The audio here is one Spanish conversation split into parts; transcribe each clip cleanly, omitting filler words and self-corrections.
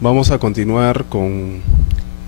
Vamos a continuar con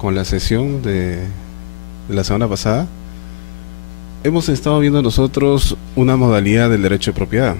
la sesión de la semana pasada. Hemos estado viendo nosotros una modalidad del derecho de propiedad,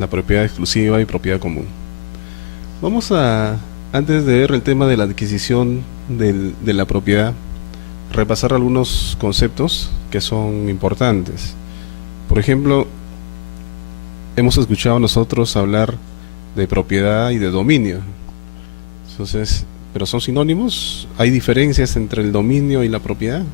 la propiedad exclusiva y propiedad común. Vamos a, antes de ver el tema de la adquisición de la propiedad, repasar algunos conceptos que son importantes. Por ejemplo, hemos escuchado nosotros hablar de propiedad y de dominio. Entonces, ¿pero son sinónimos? ¿Hay diferencias entre el dominio y la propiedad?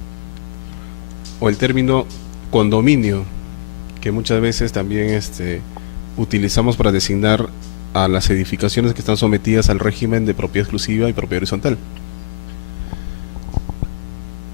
O el término condominio, que muchas veces también utilizamos para designar a las edificaciones que están sometidas al régimen de propiedad exclusiva y propiedad horizontal.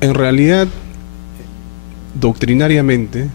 En realidad, doctrinariamente,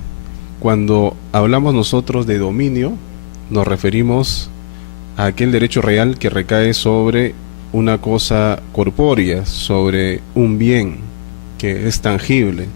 cuando hablamos nosotros de dominio, nos referimos a aquel derecho real que recae sobre una cosa corpórea, sobre un bien que es tangible,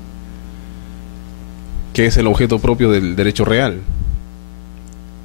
que es el objeto propio del derecho real.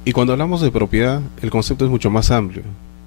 Y cuando hablamos de propiedad, el concepto es mucho más amplio,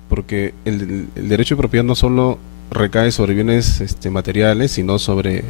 porque el derecho de propiedad no solo recae sobre bienes materiales, sino sobre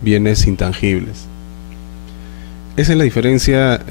bienes intangibles. Esa es la diferencia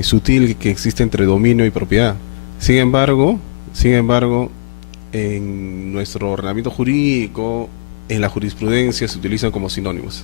sutil que existe entre dominio y propiedad. Sin embargo, en nuestro ordenamiento jurídico, en la jurisprudencia, se utilizan como sinónimos.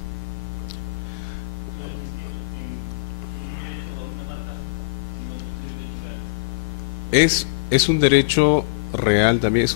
Es un derecho real también,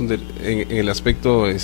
en el aspecto, en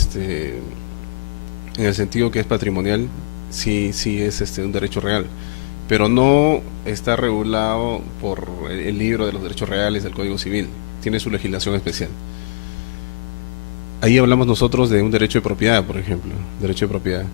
el sentido que es patrimonial, sí es un derecho real, pero no está regulado por el libro de los derechos reales del Código Civil, tiene su legislación especial. Ahí hablamos nosotros de un derecho de propiedad, por ejemplo, derecho de propiedad.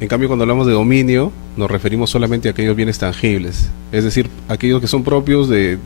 En cambio, cuando hablamos de dominio, nos referimos solamente a aquellos bienes tangibles, es decir, aquellos que son propios del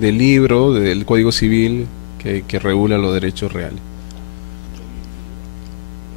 libro, del Código Civil, que regula los derechos reales.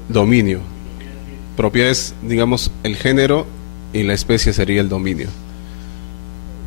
Dominio. Propiedad es, digamos, el género y la especie sería el dominio.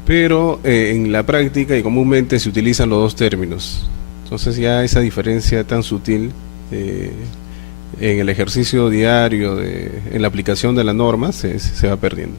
Pero en la práctica y comúnmente se utilizan los dos términos. Entonces ya esa diferencia tan sutil en el ejercicio diario, en la aplicación de la norma, se va perdiendo.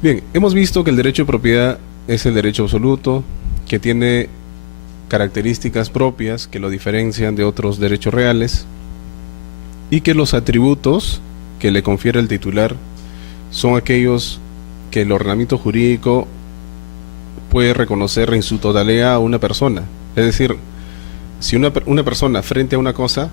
Bien, hemos visto que el derecho de propiedad es el derecho absoluto, que tiene características propias que lo diferencian de otros derechos reales, y que los atributos que le confiere el titular son aquellos que el ordenamiento jurídico puede reconocer en su totalidad a una persona. Es decir, si una persona frente a una cosa,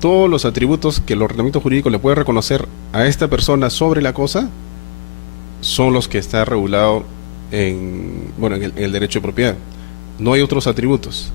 todos los atributos que el ordenamiento jurídico le puede reconocer a esta persona sobre la cosa son los que está regulado en el derecho de propiedad. No hay otros atributos.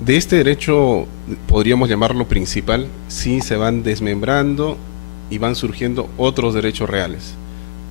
De este derecho, podríamos llamarlo principal, sí se van desmembrando y van surgiendo otros derechos reales,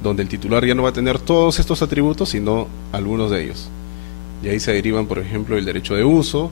donde el titular ya no va a tener todos estos atributos, sino algunos de ellos. Y ahí se derivan, por ejemplo, el derecho de uso,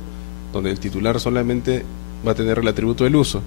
donde el titular solamente va a tener el atributo del uso.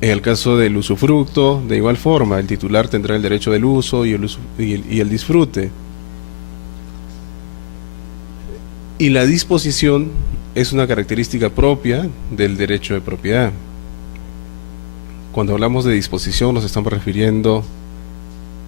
En el caso del usufructo, de igual forma, el titular tendrá el derecho del uso y el disfrute. Y la disposición es una característica propia del derecho de propiedad. Cuando hablamos de disposición nos estamos refiriendo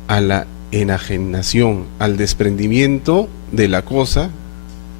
a la enajenación, al desprendimiento de la cosa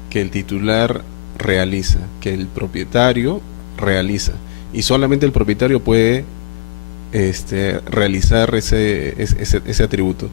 que el titular realiza, que el propietario realiza, y solamente el propietario puede realizar ese atributo.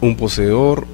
Un poseedor,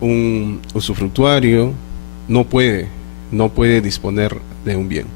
un usufructuario no puede disponer de un bien.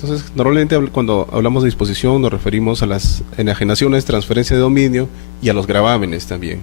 Entonces, normalmente cuando hablamos de disposición nos referimos a las enajenaciones, transferencia de dominio y a los gravámenes también.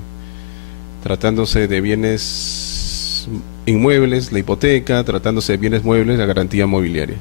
Tratándose de bienes inmuebles, la hipoteca; tratándose de bienes muebles, la garantía mobiliaria.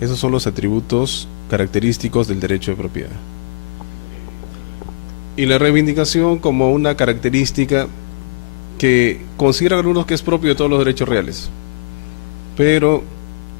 Esos son los atributos característicos del derecho de propiedad. Y la reivindicación como una característica que consideran algunos que es propio de todos los derechos reales. Pero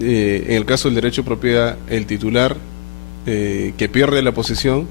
en el caso del derecho de propiedad, el titular que pierde la posesión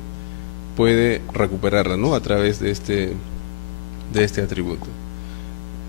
puede recuperarla, ¿no?, a través de este atributo.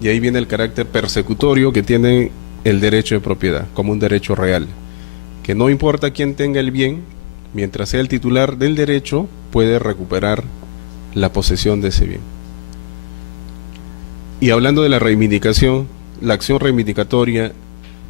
Y ahí viene el carácter persecutorio que tienen el derecho de propiedad como un derecho real, que no importa quién tenga el bien, mientras sea el titular del derecho, puede recuperar la posesión de ese bien. Y hablando de la reivindicación, la acción reivindicatoria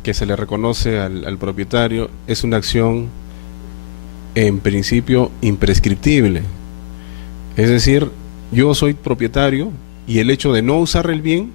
que se le reconoce al propietario es una acción en principio imprescriptible. Es decir, yo soy propietario y el hecho de no usar el bien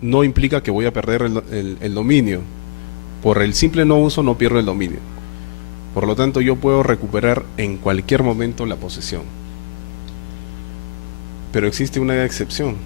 no implica que voy a perder el dominio. Por el simple no uso no pierdo el dominio. Por lo tanto, yo puedo recuperar en cualquier momento la posesión. Pero existe una excepción,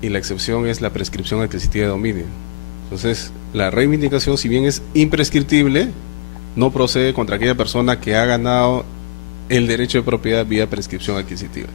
y la excepción es la prescripción adquisitiva de dominio. Entonces, la reivindicación, si bien es imprescriptible, no procede contra aquella persona que ha ganado el derecho de propiedad vía prescripción adquisitiva.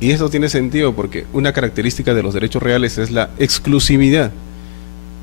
Y esto tiene sentido porque una característica de los derechos reales es la exclusividad.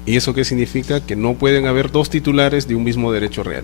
¿Y eso qué significa? Que no pueden haber dos titulares de un mismo derecho real.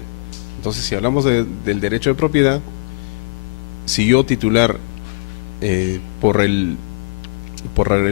Entonces, si hablamos del derecho de propiedad, si yo titular, por el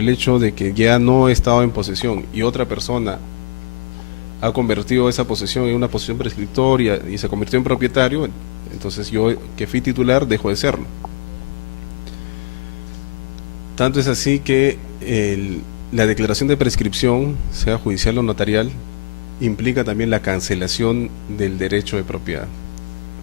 hecho de que ya no he estado en posesión y otra persona ha convertido esa posesión en una posesión prescriptoria y se convirtió en propietario, entonces yo, que fui titular, dejo de serlo. Tanto es así que la declaración de prescripción, sea judicial o notarial, implica también la cancelación del derecho de propiedad,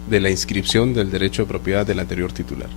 de la inscripción del derecho de propiedad del anterior titular.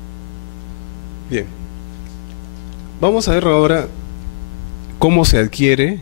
Bien, vamos a ver ahora cómo se adquiere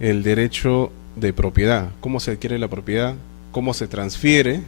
el derecho de propiedad, cómo se adquiere la propiedad, cómo se transfiere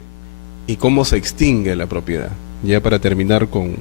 y cómo se extingue la propiedad, ya para terminar con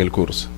el curso.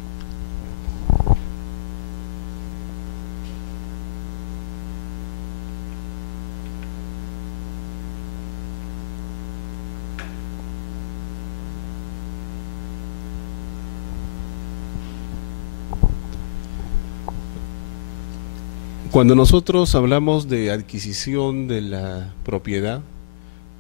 Cuando nosotros hablamos de adquisición de la propiedad,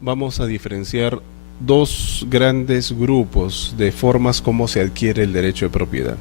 vamos a diferenciar dos grandes grupos de formas como se adquiere el derecho de propiedad.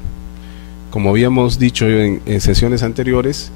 Como habíamos dicho en sesiones anteriores,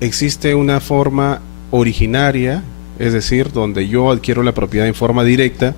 existe una forma originaria, es decir, donde yo adquiero la propiedad en forma directa,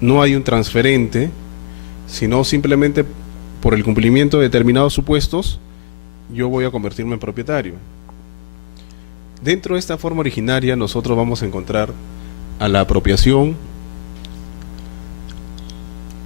no hay un transferente, sino simplemente por el cumplimiento de determinados supuestos, yo voy a convertirme en propietario. Dentro de esta forma originaria nosotros vamos a encontrar a la apropiación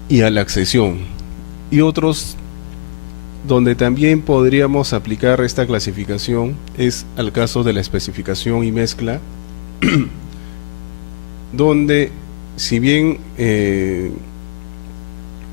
y a la accesión, y otros donde también podríamos aplicar esta clasificación es al caso de la especificación y mezcla, donde si bien el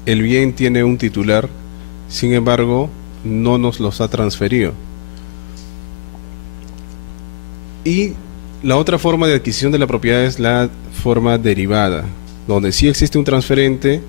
bien tiene un titular, sin embargo no nos los ha transferido. Y la otra forma de adquisición de la propiedad es la forma derivada, donde sí existe un transferente,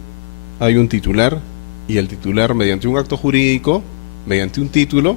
hay un titular, y el titular, mediante un acto jurídico, mediante un título,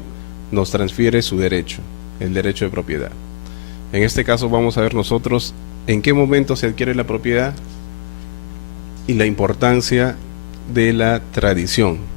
nos transfiere su derecho, el derecho de propiedad. En este caso vamos a ver nosotros en qué momento se adquiere la propiedad y la importancia de la tradición.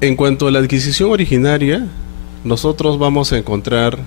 En cuanto a la adquisición originaria, nosotros vamos a encontrar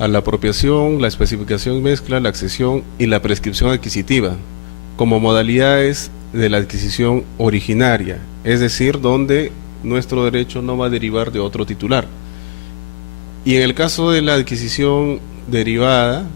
a la apropiación, la especificación mezcla, la accesión y la prescripción adquisitiva como modalidades de la adquisición originaria, es decir, donde nuestro derecho no va a derivar de otro titular. Y en el caso de la adquisición derivada,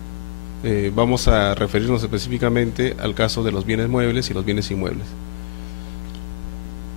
vamos a referirnos específicamente al caso de los bienes muebles y los bienes inmuebles.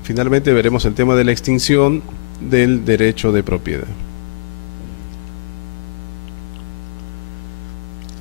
Finalmente veremos el tema de la extinción del derecho de propiedad.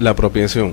La apropiación.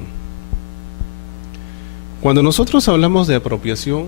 Cuando nosotros hablamos de apropiación,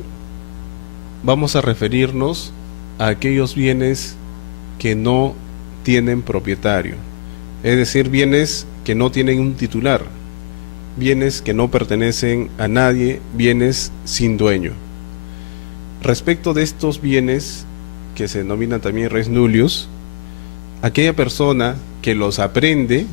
vamos a referirnos a aquellos bienes que no tienen propietario, es decir, bienes que no tienen un titular, bienes que no pertenecen a nadie, bienes sin dueño. Respecto de estos bienes, que se denominan también res nullius, aquella persona que los aprende,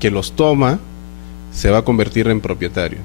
que los toma se va a convertir en propietario.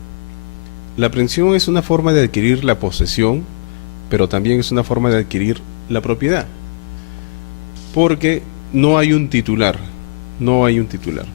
La aprehensión es una forma de adquirir la posesión, pero también es una forma de adquirir la propiedad, porque no hay un titular, no hay un titular.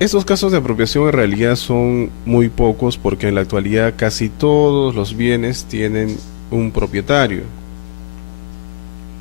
Estos casos de apropiación en realidad son muy pocos, porque en la actualidad casi todos los bienes tienen un propietario.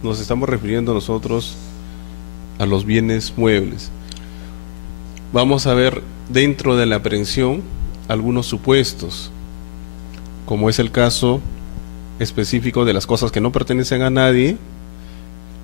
Nos estamos refiriendo nosotros a los bienes muebles. Vamos a ver dentro de la aprehensión algunos supuestos, como es el caso específico de las cosas que no pertenecen a nadie,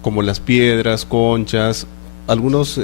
como las piedras, conchas, algunos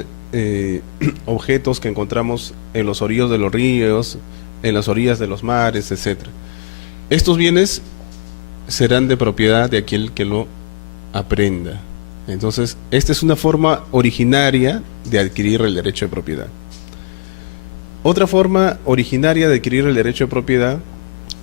objetos que encontramos en los orillos de los ríos, en las orillas de los mares, etc. Estos bienes serán de propiedad de aquel que lo aprenda. Entonces, esta es una forma originaria de adquirir el derecho de propiedad. Otra forma originaria de adquirir el derecho de propiedad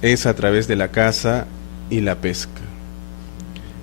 es a través de la caza y la pesca.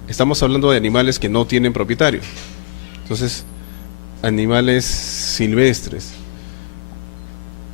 Estamos hablando de animales que no tienen propietario. Entonces, animales silvestres.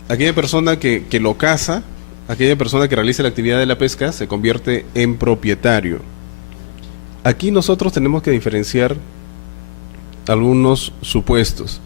Aquella persona que lo caza, aquella persona que realiza la actividad de la pesca, se convierte en propietario. Aquí nosotros tenemos que diferenciar algunos supuestos.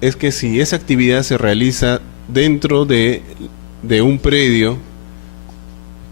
Es que si esa actividad se realiza dentro de un predio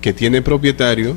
que tiene propietario,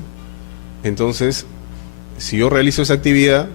entonces, si yo realizo esa actividad,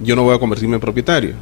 yo no voy a convertirme en propietario.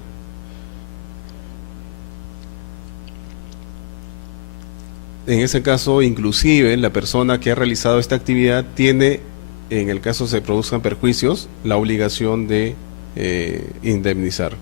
En ese caso, inclusive, la persona que ha realizado esta actividad tiene, en el caso se produzcan perjuicios, la obligación de indemnizar.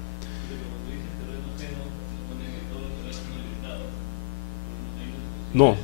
No.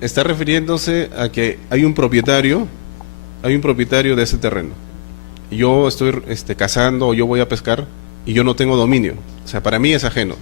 Está refiriéndose a que hay un propietario de ese terreno. Yo estoy cazando o yo voy a pescar y yo no tengo dominio. O sea, para mí es ajeno.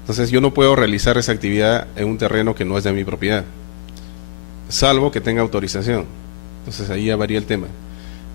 Entonces yo no puedo realizar esa actividad en un terreno que no es de mi propiedad, salvo que tenga autorización. Entonces ahí ya varía el tema.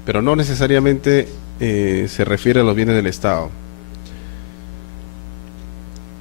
Pero no necesariamente se refiere a los bienes del Estado.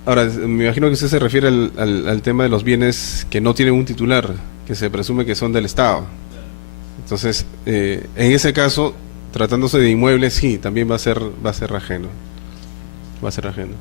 Ahora, me imagino que usted se refiere al tema de los bienes que no tienen un titular, que se presume que son del Estado. Entonces, en ese caso, tratándose de inmuebles, sí, también va a ser ajeno. Va a ser ajeno.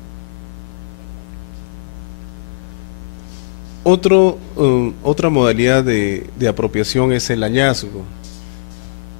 Otra modalidad de apropiación es el hallazgo.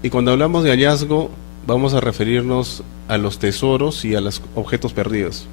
Y cuando hablamos de hallazgo, vamos a referirnos a los tesoros y a los objetos perdidos.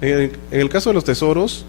En el caso de los tesoros,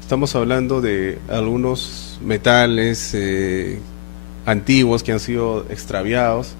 estamos hablando de algunos metales antiguos que han sido extraviados,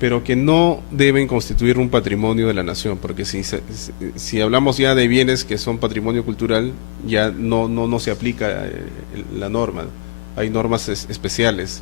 pero que no deben constituir un patrimonio de la nación, porque si hablamos ya de bienes que son patrimonio cultural, ya no se aplica la norma. Hay normas especiales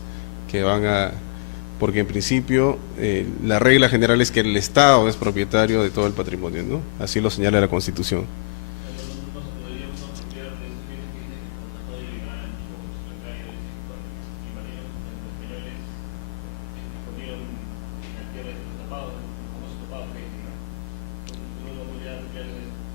que van a... Porque en principio la regla general es que el Estado es propietario de todo el patrimonio, ¿no? Así lo señala la Constitución.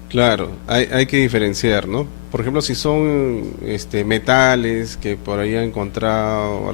Claro, hay que diferenciar, ¿no? Por ejemplo, si son metales que por ahí han encontrado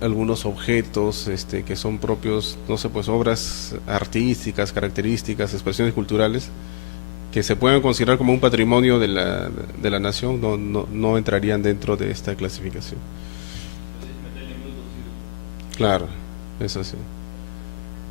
algunos objetos que son propios, no sé, pues obras artísticas, características, expresiones culturales, que se pueden considerar como un patrimonio de la nación, no entrarían dentro de esta clasificación. Claro, eso sí.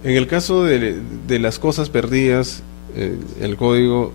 En el caso de las cosas perdidas, el código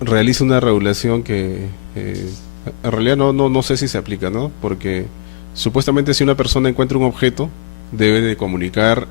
realiza una regulación que en realidad no sé si se aplica, ¿no? Porque supuestamente si una persona encuentra un objeto, debe de comunicar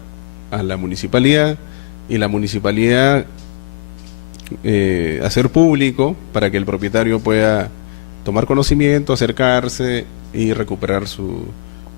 a la municipalidad, y la municipalidad hacer público para que el propietario pueda tomar conocimiento, acercarse y recuperar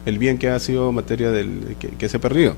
el bien que ha sido materia que se perdió.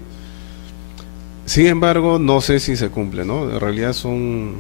Sin embargo, no sé si se cumple, ¿no? En realidad son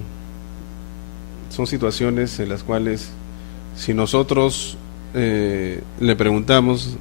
situaciones en las cuales, si nosotros le preguntamos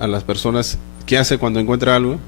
a las personas qué hace cuando encuentra algo,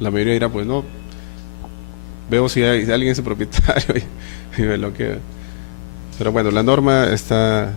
la mayoría dirá, pues no, Veo si alguien es el propietario y me bloquea. Pero bueno, la norma está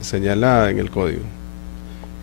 señalada en el código.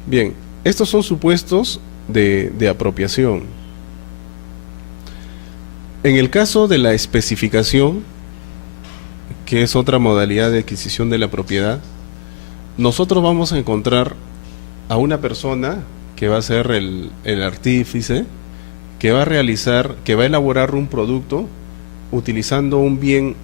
Bien, estos son supuestos de apropiación. En el caso de la especificación, que es otra modalidad de adquisición de la propiedad, nosotros vamos a encontrar a una persona que va a ser el artífice, que va a elaborar un producto utilizando un bien,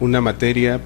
una materia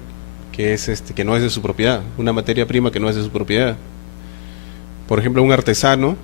que que no es de su propiedad, una materia prima que no es de su propiedad. Por ejemplo, un artesano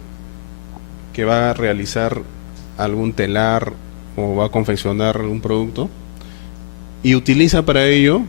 que va a realizar algún telar o va a confeccionar un producto y utiliza para ello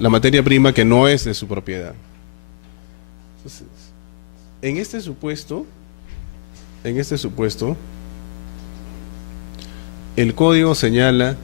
la materia prima que no es de su propiedad. Entonces, en este supuesto, el código señala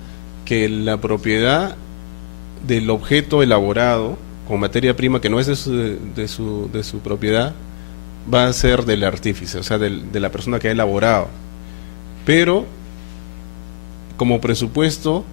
que la propiedad del objeto elaborado con materia prima que no es de su propiedad va a ser del artífice, o sea, de la persona que ha elaborado. Pero como presupuesto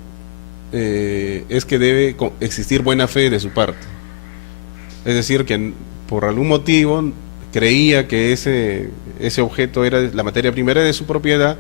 es que debe existir buena fe de su parte. Es decir, que por algún motivo creía que ese objeto la materia prima era de su propiedad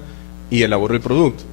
y elaboró el producto.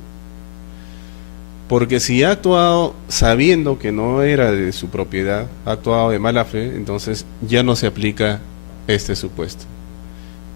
Porque si ha actuado sabiendo que no era de su propiedad, ha actuado de mala fe, entonces ya no se aplica este supuesto.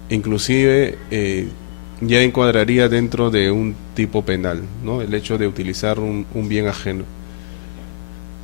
Inclusive ya encuadraría dentro de un tipo penal, ¿no? El hecho de utilizar un bien ajeno.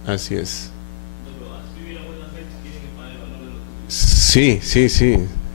Así es. Sí.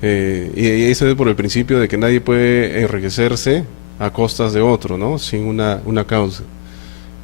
Y eso es por el principio de que nadie puede enriquecerse a costas de otro, ¿no? Sin una causa.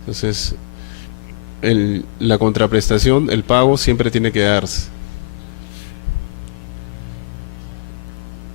Entonces, la contraprestación, el pago siempre tiene que darse.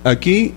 Aquí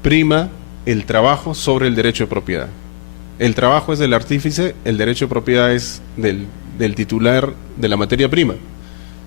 prima el trabajo sobre el derecho de propiedad. El trabajo es del artífice, el derecho de propiedad es del titular de la materia prima.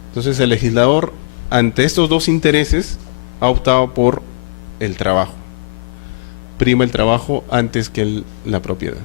Entonces el legislador, ante estos dos intereses, ha optado por el trabajo. Prima el trabajo antes que la propiedad.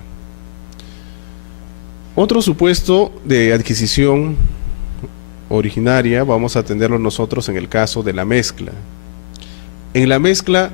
Otro supuesto de adquisición originaria vamos a atenderlo nosotros en el caso de la mezcla. En la mezcla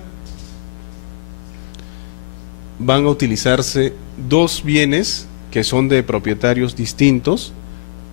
van a utilizarse dos bienes que son de propietarios distintos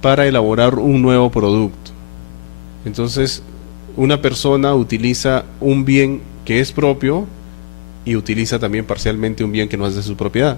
para elaborar un nuevo producto. Entonces, una persona utiliza un bien que es propio y utiliza también parcialmente un bien que no es de su propiedad.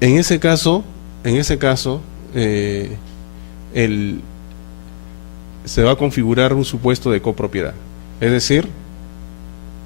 En ese caso, se va a configurar un supuesto de copropiedad. Es decir,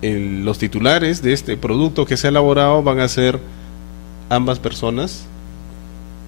los titulares de este producto que se ha elaborado van a ser ambas personas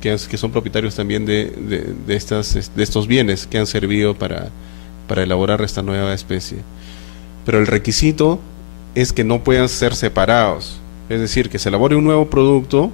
que son propietarios también de estos bienes que han servido para elaborar esta nueva especie. Pero el requisito es que no puedan ser separados, es decir, que se elabore un nuevo producto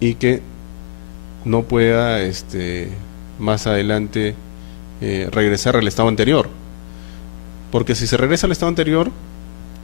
y que no pueda más adelante regresar al estado anterior, porque si se regresa al estado anterior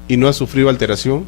y no ha sufrido alteración,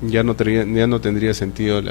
ya no tendría sentido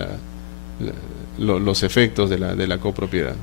los efectos de la copropiedad.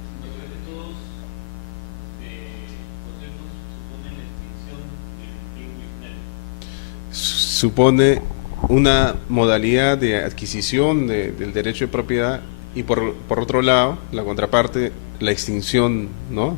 Supone una modalidad de adquisición del derecho de propiedad y por otro lado, la contraparte, la extinción, ¿no?,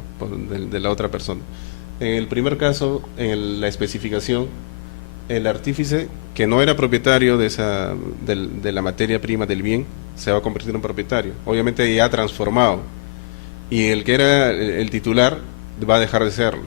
de la otra persona. En el primer caso, en la especificación, el artífice que no era propietario de la materia prima del bien se va a convertir en propietario, obviamente ya transformado, y el que era el titular va a dejar de serlo.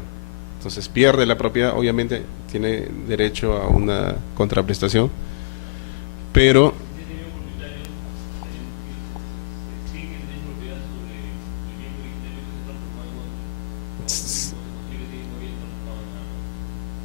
Entonces pierde la propiedad, obviamente tiene derecho a una contraprestación, pero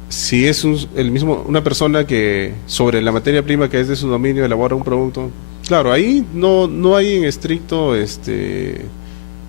si es una persona que sobre la materia prima que es de su dominio elabora un producto, claro, ahí no hay en estricto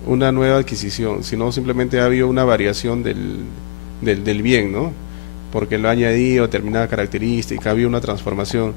una nueva adquisición, sino simplemente ha habido una variación del bien, ¿no? porque lo ha añadido determinada característica, había una transformación,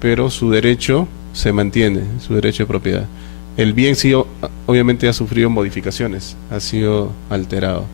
pero su derecho se mantiene, su derecho de propiedad. El bien sí, obviamente ha sufrido modificaciones, ha sido alterado.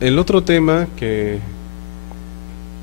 El otro tema que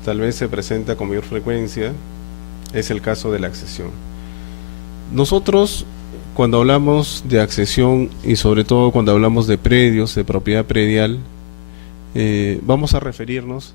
tal vez se presenta con mayor frecuencia es el caso de la accesión. Nosotros, cuando hablamos de accesión y sobre todo cuando hablamos de predios, de propiedad predial, vamos a referirnos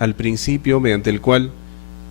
al principio mediante el cual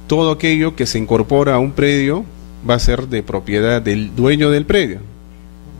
todo aquello que se incorpora a un predio va a ser de propiedad del dueño del predio.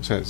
O sea,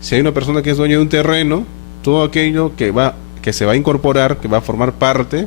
si hay una persona que es dueño de un terreno, todo aquello que se va a incorporar, que va a formar parte,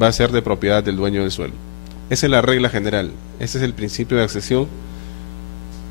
va a ser de propiedad del dueño del suelo. Esa es la regla general, ese es el principio de accesión,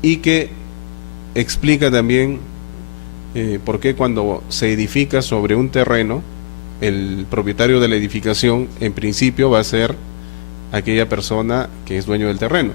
y que explica también por qué cuando se edifica sobre un terreno, el propietario de la edificación en principio va a ser aquella persona que es dueño del terreno,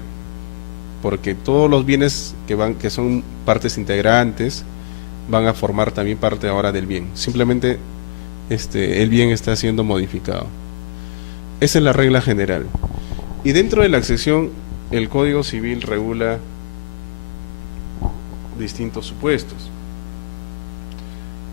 porque todos los bienes que son partes integrantes van a formar también parte ahora del bien. Simplemente el bien está siendo modificado. Esa es la regla general. Y dentro de la accesión, el Código Civil regula distintos supuestos.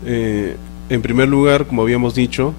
En primer lugar, como habíamos dicho,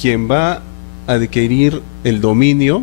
quien va a adquirir el dominio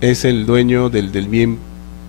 es el dueño del bien,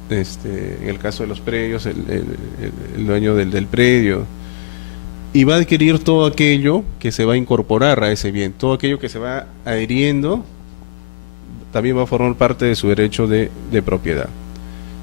en el caso de los predios, el dueño del predio, y va a adquirir todo aquello que se va a incorporar a ese bien, todo aquello que se va adhiriendo también va a formar parte de su derecho de propiedad.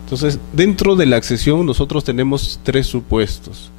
Entonces, dentro de la accesión nosotros tenemos tres supuestos: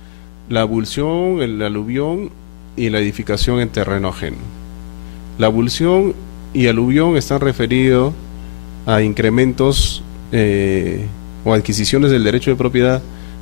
la abulsión, el aluvión y la edificación en terreno ajeno. La abulsión y aluvión están referidos a incrementos o adquisiciones del derecho de propiedad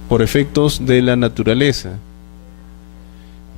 por efectos de la naturaleza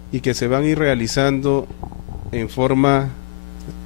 y que se van a ir realizando en forma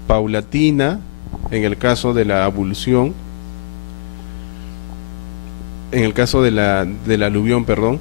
paulatina en el caso de la abulsión, en el caso de la aluvión, perdón,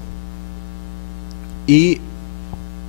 y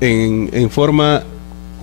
en forma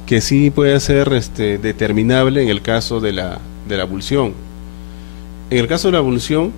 que sí puede ser determinable en el caso de la abulsión. En el caso de la abulsión,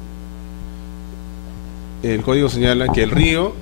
el código señala que el río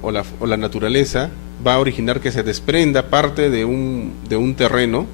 o la naturaleza va a originar que se desprenda parte de un terreno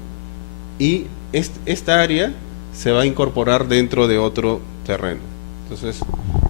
y esta área se va a incorporar dentro de otro terreno. Entonces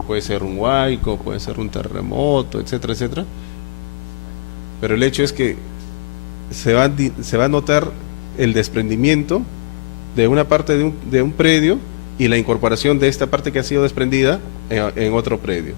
puede ser un huaico, puede ser un terremoto, etcétera, etcétera. Pero el hecho es que se va a notar el desprendimiento de una parte de un predio y la incorporación de esta parte que ha sido desprendida en otro predio.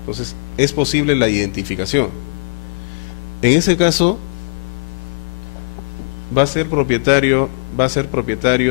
Entonces es posible la identificación. En ese caso va a ser propietario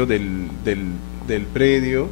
del predio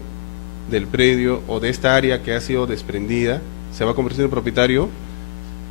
o de esta área que ha sido desprendida. Se va a convertir en propietario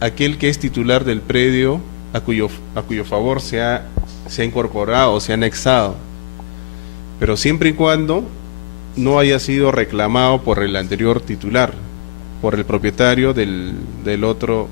aquel que es titular del predio a cuyo favor se ha incorporado o se ha anexado, pero siempre y cuando no haya sido reclamado por el anterior titular, por el propietario del otro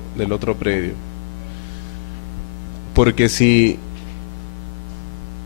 predio. Porque si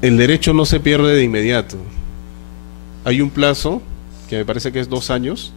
el derecho no se pierde de inmediato, hay un plazo que me parece que es 2 años,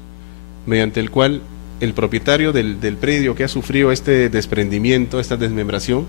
mediante el cual el propietario del predio que ha sufrido este desprendimiento, esta desmembración,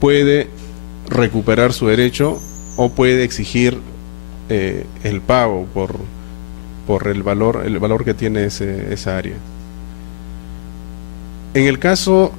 puede recuperar su derecho o puede exigir el pago por el valor que tiene esa área. En el caso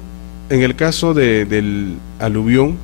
del aluvión,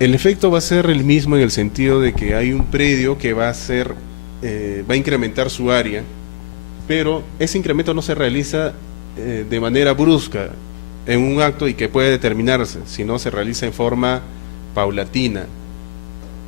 el efecto va a ser el mismo en el sentido de que hay un predio que va a incrementar su área, pero ese incremento no se realiza de manera brusca en un acto y que puede determinarse, sino se realiza en forma paulatina,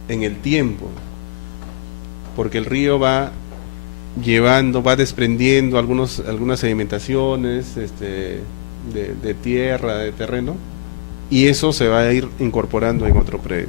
en el tiempo, porque el río va desprendiendo algunas sedimentaciones de tierra, de terreno, y eso se va a ir incorporando en otro predio.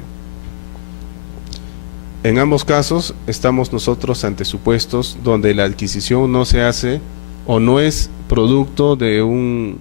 En ambos casos estamos nosotros ante supuestos donde la adquisición no se hace o no es producto de un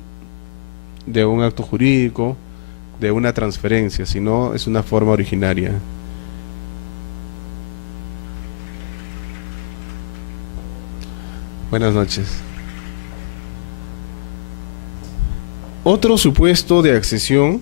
de un acto jurídico, de una transferencia, sino es una forma originaria. Buenas noches. Otro supuesto de accesión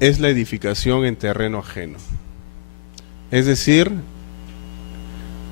es la edificación en terreno ajeno. Es decir,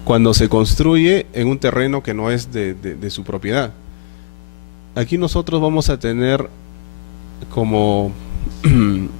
cuando se construye en un terreno que no es de su propiedad. Aquí nosotros vamos a tener como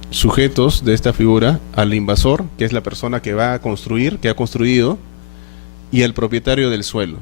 sujetos de esta figura al invasor, que es la persona que va a construir, que ha construido, y el propietario del suelo.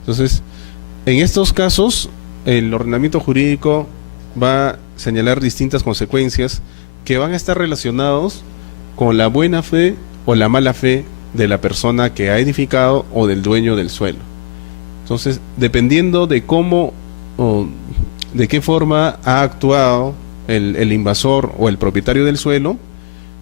Entonces, en estos casos, el ordenamiento jurídico va a señalar distintas consecuencias que van a estar relacionados con la buena fe o la mala fe de la persona que ha edificado o del dueño del suelo. Entonces, dependiendo de cómo o de qué forma ha actuado el invasor o el propietario del suelo,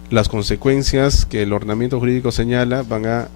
las consecuencias que el ordenamiento jurídico señala van a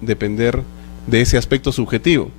depender de ese aspecto subjetivo.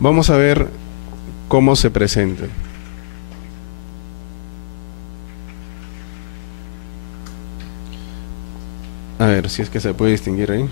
Vamos a ver cómo se presenta. A ver si es que se puede distinguir ahí.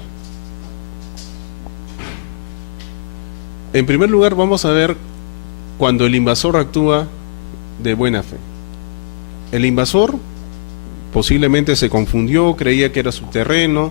En primer lugar, vamos a ver cuando el invasor actúa de buena fe. El invasor posiblemente se confundió, creía que era su terreno,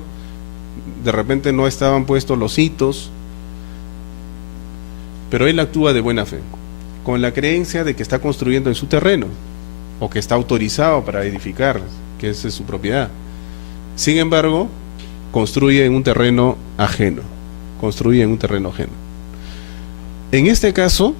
de repente no estaban puestos los hitos, pero él actúa de buena fe, con la creencia de que está construyendo en su terreno, o que está autorizado para edificar, que esa es su propiedad. Sin embargo, construye en un terreno ajeno, En este caso,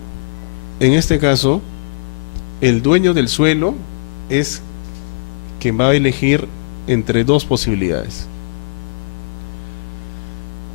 el dueño del suelo es quien va a elegir entre dos posibilidades.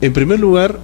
En primer lugar,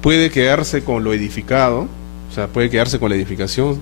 puede quedarse con lo edificado, o sea, puede quedarse con la edificación,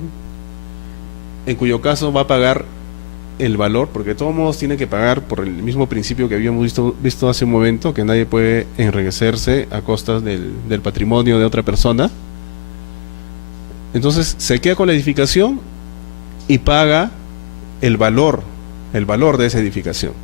en cuyo caso va a pagar el valor, porque de todos modos tiene que pagar por el mismo principio que habíamos visto hace un momento, que nadie puede enriquecerse a costas del patrimonio de otra persona. Entonces se queda con la edificación y paga el valor de esa edificación.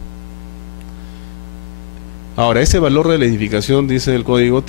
Ahora, ese valor de la edificación, dice el código,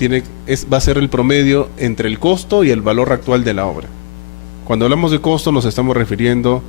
va a ser el promedio entre el costo y el valor actual de la obra. Cuando hablamos de costo nos estamos refiriendo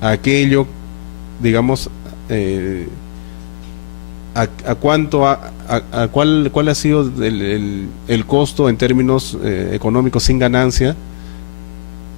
a aquello, digamos, cuál ha sido el costo en términos económicos sin ganancia,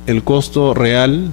el costo real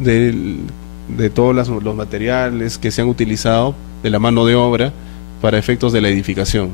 de todos los materiales que se han utilizado, de la mano de obra, para efectos de la edificación.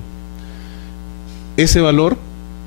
Ese valor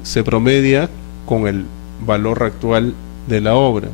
se promedia con el valor actual de la obra.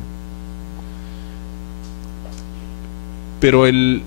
Pero el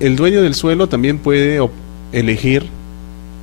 dueño del suelo también puede elegir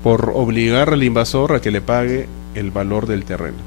por obligar al invasor a que le pague el valor del terreno.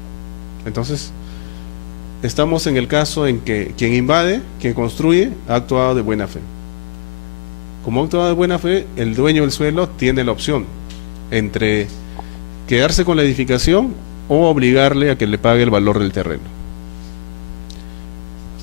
Entonces, estamos en el caso en que quien invade, quien construye, ha actuado de buena fe. Como ha actuado de buena fe, el dueño del suelo tiene la opción entre quedarse con la edificación o obligarle a que le pague el valor del terreno.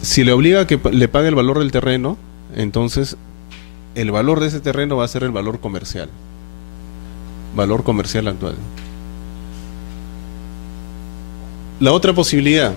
Si le obliga a que le pague el valor del terreno, entonces el valor de ese terreno va a ser el valor comercial actual. La otra posibilidad,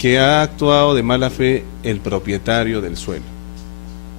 que ha actuado de mala fe el propietario del suelo.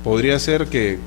Podría ser que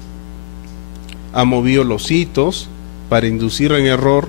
ha movido los hitos para inducir en error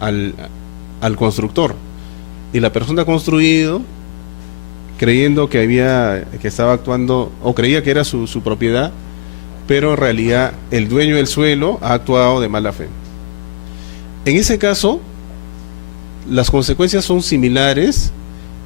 al constructor, y la persona construido, creyendo que estaba actuando, o creía que era su propiedad, pero en realidad el dueño del suelo ha actuado de mala fe. En ese caso, las consecuencias son similares,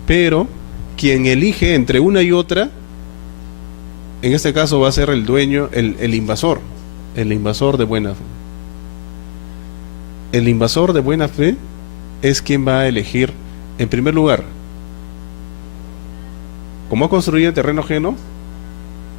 pero quien elige entre una y otra, en este caso va a ser el dueño, el invasor de buena fe. El invasor de buena fe es quien va a elegir, en primer lugar, como ha construido en terreno ajeno,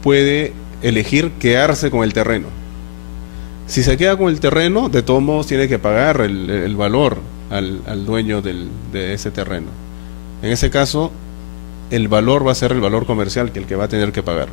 puede elegir quedarse con el terreno. Si se queda con el terreno, de todos modos tiene que pagar el valor al dueño de ese terreno. En ese caso, el valor va a ser el valor comercial que el que va a tener que pagar.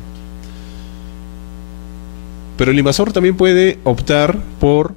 Pero el invasor también puede optar por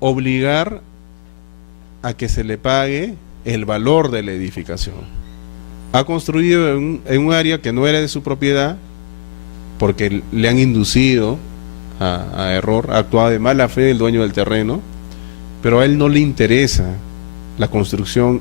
obligar a que se le pague el valor de la edificación. Ha construido en un área que no era de su propiedad porque le han inducido a error, ha actuado de mala fe el dueño del terreno, pero a él no le interesa la construcción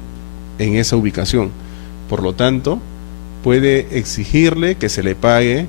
en esa ubicación. Por lo tanto, puede exigirle que se le pague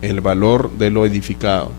el valor de lo edificado.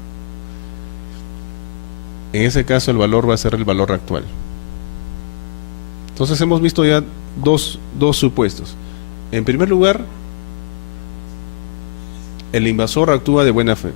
En ese caso el valor va a ser el valor actual. Entonces hemos visto ya dos supuestos. En primer lugar, el invasor actúa de buena fe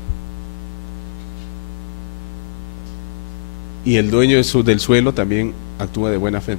y el dueño del suelo también actúa de buena fe.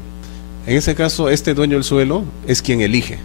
En ese caso, este dueño del suelo es quien elige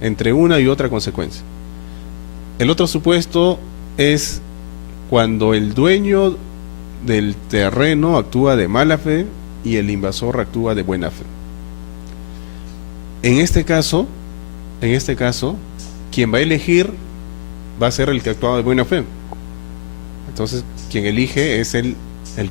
entre una y otra consecuencia. El otro supuesto es cuando el dueño del terreno actúa de mala fe y el invasor actúa de buena fe. En este caso, quien va a elegir va a ser el que ha actuado de buena fe. Entonces, quien elige es el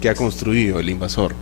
que ha construido, el invasor.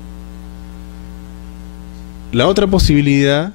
La otra posibilidad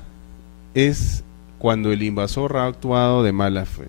es cuando el invasor ha actuado de mala fe.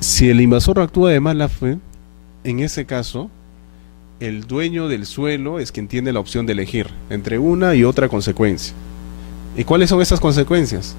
Si el invasor actúa de mala fe, en ese caso, el dueño del suelo es quien tiene la opción de elegir entre una y otra consecuencia. ¿Y cuáles son esas consecuencias?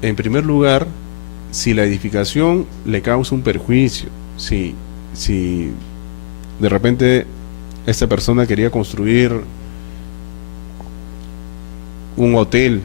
En primer lugar, si la edificación le causa un perjuicio, si de repente esta persona quería construir un hotel,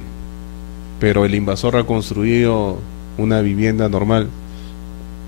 pero el invasor ha construido una vivienda normal,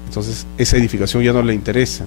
entonces esa edificación ya no le interesa.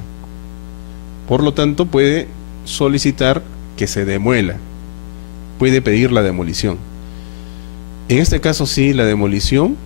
Por lo tanto, puede solicitar que se demuela, puede pedir la demolición. En este caso sí, la demolición,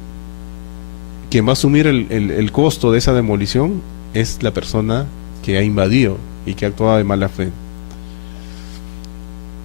quien va a asumir el costo de esa demolición es la persona que ha invadido y que ha actuado de mala fe.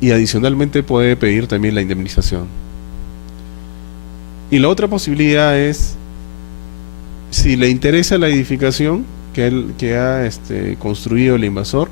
Y adicionalmente puede pedir también la indemnización. Y la otra posibilidad es, si le interesa la edificación que ha construido el invasor,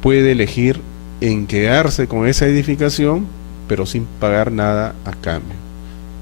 puede elegir en quedarse con esa edificación, pero sin pagar nada a cambio.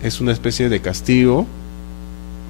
Es una especie de castigo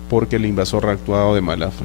porque el invasor ha actuado de mala fe.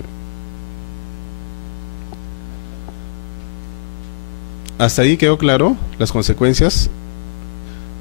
¿Hasta ahí quedó claro las consecuencias?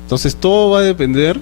Entonces todo va a depender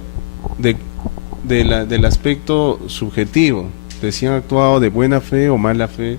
del aspecto subjetivo, de si han actuado de buena fe o mala fe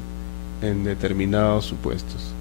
en determinados supuestos.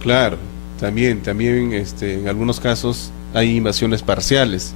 Claro, también en algunos casos hay invasiones parciales.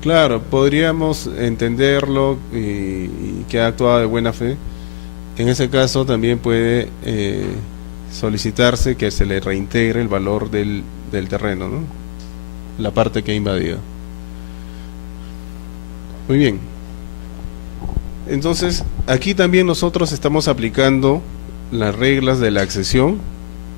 Claro, podríamos entenderlo y que ha actuado de buena fe. En ese caso también puede solicitarse que se le reintegre el valor del terreno, ¿no? La parte que ha invadido. Muy bien. Entonces, aquí también nosotros estamos aplicando las reglas de la accesión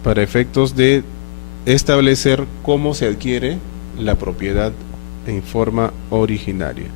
para efectos de establecer cómo se adquiere la propiedad en forma originaria.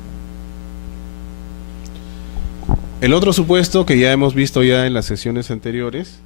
El otro supuesto que ya hemos visto ya en las sesiones anteriores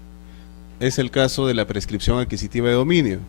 es el caso de la prescripción adquisitiva de dominio.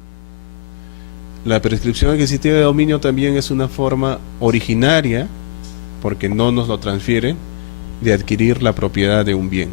La prescripción adquisitiva de dominio también es una forma originaria, porque no nos lo transfiere, de adquirir la propiedad de un bien,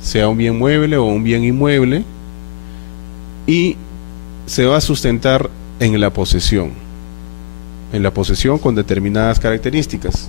sea un bien mueble o un bien inmueble, y se va a sustentar en la posesión con determinadas características.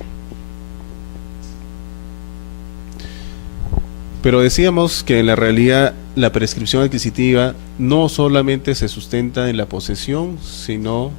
Pero decíamos que en la realidad la prescripción adquisitiva no solamente se sustenta en la posesión, sino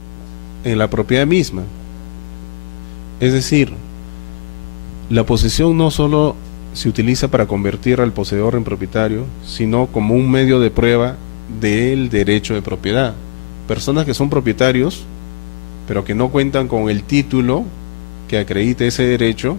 en la propiedad misma. Es decir, la posesión no solo se utiliza para convertir al poseedor en propietario, sino como un medio de prueba del derecho de propiedad. Personas que son propietarios, pero que no cuentan con el título que acredite ese derecho,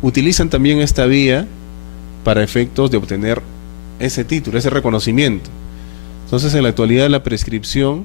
utilizan también esta vía para efectos de obtener ese título, ese reconocimiento. Entonces, en la actualidad, la prescripción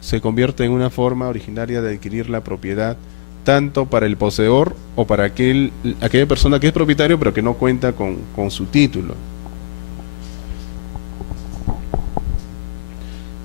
se convierte en una forma originaria de adquirir la propiedad, tanto para el poseedor o para aquella persona que es propietario pero que no cuenta con su título.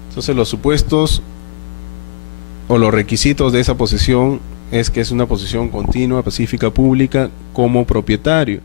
Entonces, los supuestos o los requisitos de esa posesión es que es una posesión continua, pacífica, pública, como propietario.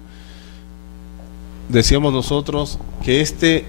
Decíamos nosotros que este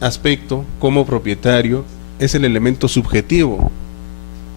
aspecto, como propietario, es el elemento subjetivo,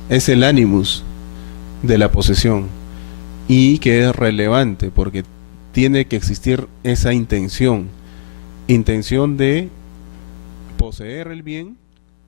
es el animus de la posesión, y que es relevante porque tiene que existir esa intención de poseer el bien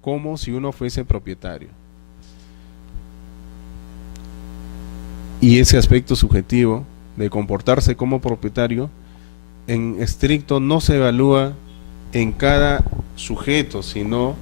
como si uno fuese propietario. Y ese aspecto subjetivo de comportarse como propietario en estricto no se evalúa en cada sujeto, sino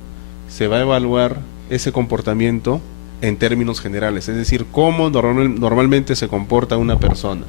se va a evaluar ese comportamiento en términos generales, es decir, cómo normalmente se comporta una persona.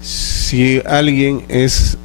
Si alguien está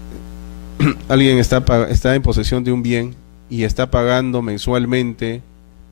en posesión de un bien y está pagando mensualmente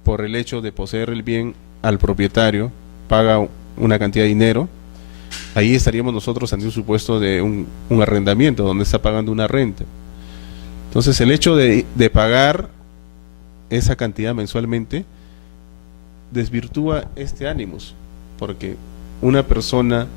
por el hecho de poseer el bien al propietario, paga una cantidad de dinero, ahí estaríamos nosotros ante un supuesto de un arrendamiento, donde está pagando una renta. Entonces, el hecho de pagar esa cantidad mensualmente desvirtúa este animus, porque una persona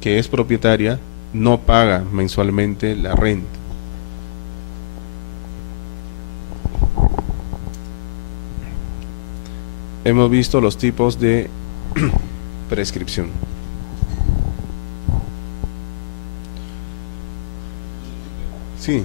que es propietaria no paga mensualmente la renta. Hemos visto los tipos de prescripción. Sí.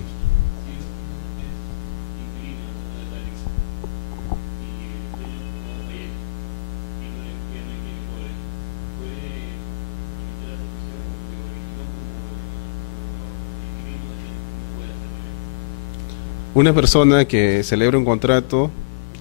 Una persona que celebra un contrato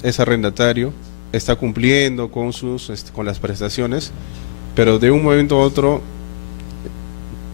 es arrendatario, está cumpliendo con con las prestaciones, pero de un momento a otro,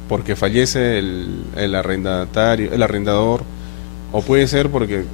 porque fallece el arrendador, o puede ser porque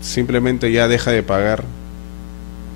simplemente ya deja de pagar.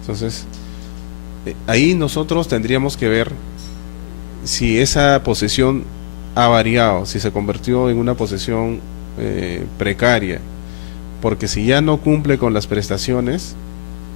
Entonces, ahí nosotros tendríamos que ver si esa posesión ha variado, si se convirtió en una posesión precaria, porque si ya no cumple con las prestaciones,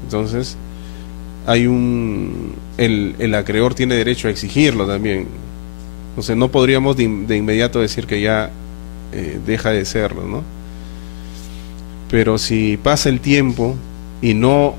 entonces hay el acreedor tiene derecho a exigirlo también. Entonces no podríamos de inmediato decir que ya deja de serlo, ¿no? Pero si pasa el tiempo y no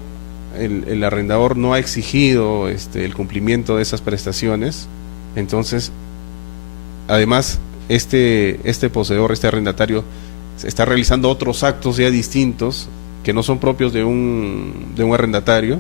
el arrendador no ha exigido el cumplimiento de esas prestaciones, entonces además este poseedor, este arrendatario, está realizando otros actos ya distintos que no son propios de un arrendatario.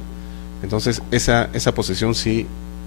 Entonces esa posesión sí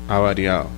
ha variado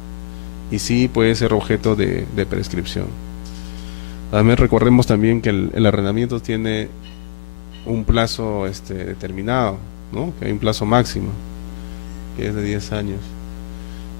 y sí puede ser objeto de prescripción. Además, recordemos también que el arrendamiento tiene un plazo determinado, ¿no? Que hay un plazo máximo, que es de 10 años.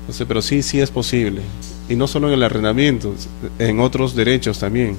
Entonces, pero sí es posible. Y no solo en el arrendamiento, en otros derechos también.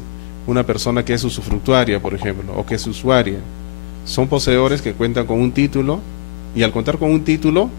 Una persona que es usufructuaria, por ejemplo, o que es usuaria, son poseedores que cuentan con un título, y al contar con un título,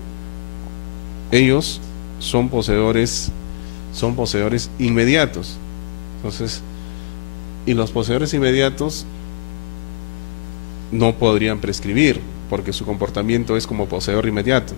ellos son poseedores inmediatos. Entonces, y los poseedores inmediatos no podrían prescribir, porque su comportamiento es como poseedor inmediato,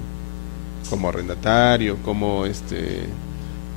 como arrendatario, como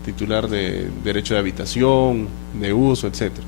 titular de derecho de habitación, de uso, etcétera.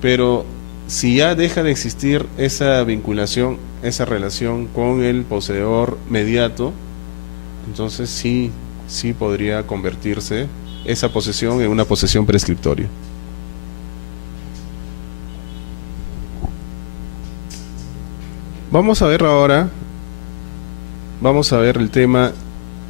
Pero si ya deja de existir esa vinculación, esa relación con el poseedor mediato, entonces sí podría convertirse esa posesión en una posesión prescriptoria. Vamos a ver el tema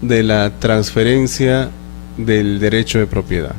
de la transferencia del derecho de propiedad.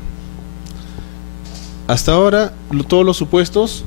Hasta ahora, todos los supuestos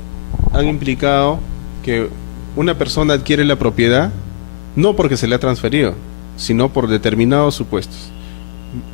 han implicado que una persona adquiere la propiedad no porque se le ha transferido, sino por determinados supuestos.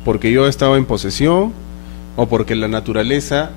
Porque yo he estado en posesión, o porque la naturaleza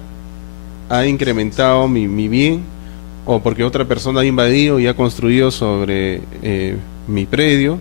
ha incrementado mi bien, o porque otra persona ha invadido y ha construido sobre mi predio,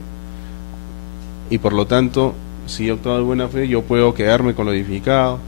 y por lo tanto, si he actuado de buena fe, yo puedo quedarme con lo edificado.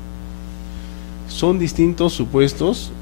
Son distintos supuestos,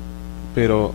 pero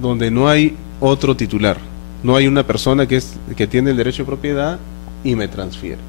donde no hay otro titular, no hay una persona que tiene el derecho de propiedad y me transfiere.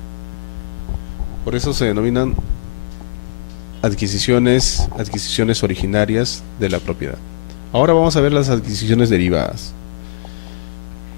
Por eso se denominan adquisiciones originarias de la propiedad. Ahora vamos a ver las adquisiciones derivadas.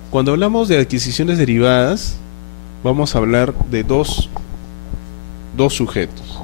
Cuando hablamos de adquisiciones derivadas, vamos a hablar de dos sujetos.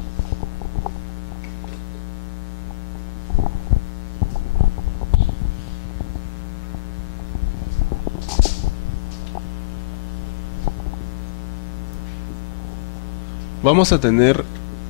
Vamos a tener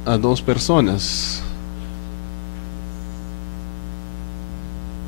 a dos personas.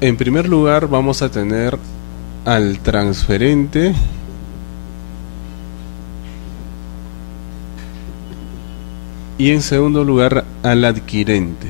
En primer lugar, vamos a tener al transferente y en segundo lugar al adquirente.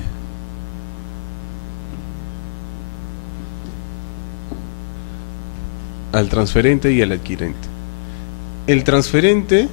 Al transferente y al adquirente. El transferente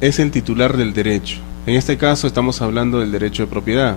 es el titular del derecho. En este caso estamos hablando del derecho de propiedad.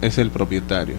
Es el propietario.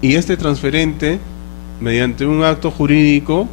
Y este transferente, mediante un acto jurídico,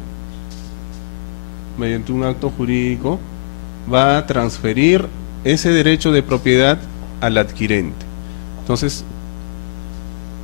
va a transferir ese derecho de propiedad al adquirente. Entonces,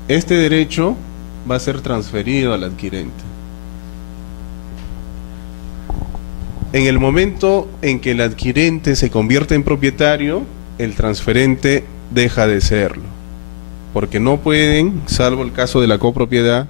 este derecho va a ser transferido al adquirente. En el momento en que el adquirente se convierte en propietario, el transferente deja de serlo, porque no pueden, salvo el caso de la copropiedad,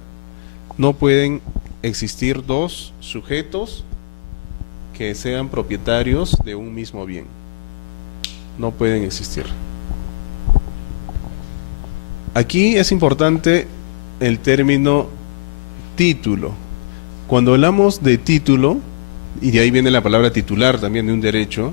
no pueden existir dos sujetos que sean propietarios de un mismo bien. No pueden existir. Aquí es importante el término título. Cuando hablamos de título, y de ahí viene la palabra titular también de un derecho,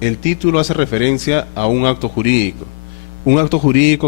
el título hace referencia a un acto jurídico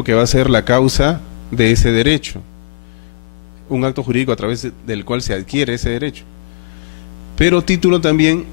que va a ser la causa de ese derecho, un acto jurídico a través del cual se adquiere ese derecho. Pero título también,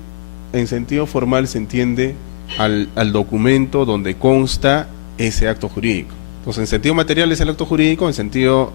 en sentido formal, se entiende al documento donde consta ese acto jurídico. Entonces, en sentido material es el acto jurídico, en sentido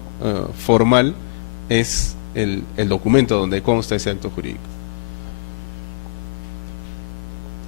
formal es el documento donde consta ese acto jurídico.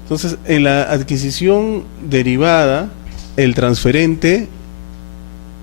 Entonces, en la adquisición derivada, el transferente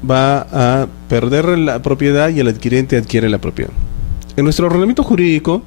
va a perder la propiedad y el adquirente adquiere la propiedad. En nuestro ordenamiento jurídico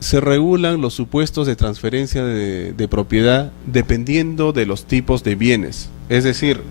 se regulan los supuestos de transferencia de propiedad dependiendo de los tipos de bienes. Es decir,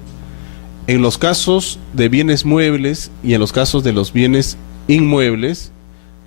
en los casos de bienes muebles y en los casos de los bienes inmuebles,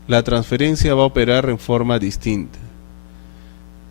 la transferencia va a operar en forma distinta.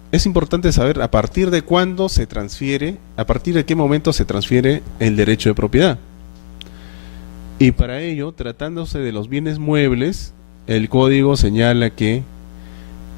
Es importante saber a partir de cuándo se transfiere, a partir de qué momento se transfiere el derecho de propiedad. Y para ello, tratándose de los bienes muebles, el código señala que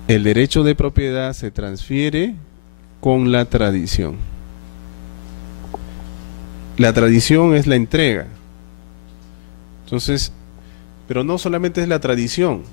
el derecho de propiedad se transfiere con la tradición. La tradición es la entrega. Entonces, pero no solamente es la tradición,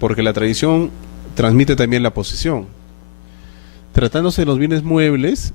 porque la tradición transmite también la posesión. Tratándose de los bienes muebles,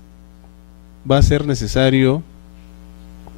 va a ser necesario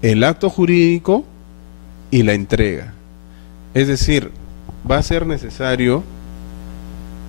el acto jurídico y la entrega. Es decir, va a ser necesario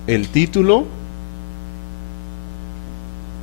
el título,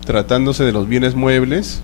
tratándose de los bienes muebles,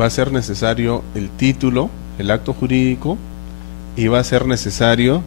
va a ser necesario el título, el acto jurídico, y va a ser necesario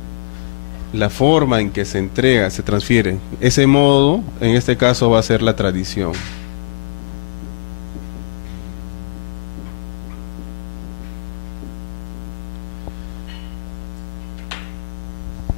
la forma en que se entrega, se transfiere. Ese modo, en este caso, va a ser la tradición.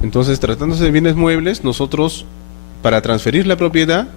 Entonces, tratándose de bienes muebles, nosotros, para transferir la propiedad,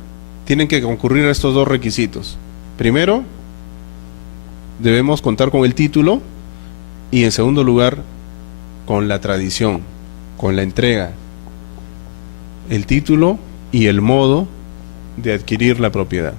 tienen que concurrir a estos dos requisitos. Primero, debemos contar con el título y, en segundo lugar, con la tradición, con la entrega, el título y el modo de adquirir la propiedad.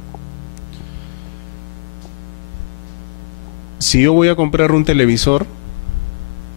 Si yo voy a comprar un televisor,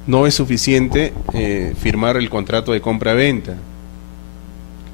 no es suficiente firmar el contrato de compra-venta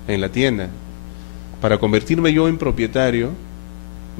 en la tienda. Para convertirme yo en propietario,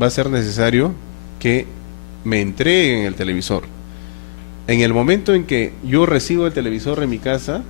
va a ser necesario que me entreguen el televisor. En el momento en que yo recibo el televisor en mi casa,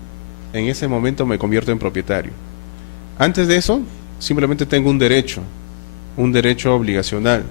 en ese momento me convierto en propietario. Antes de eso, simplemente tengo un derecho obligacional,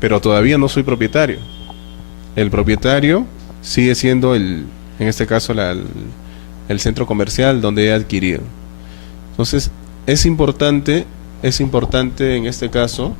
pero todavía no soy propietario. El propietario sigue siendo en este caso, el centro comercial donde he adquirido. Entonces, es importante en este caso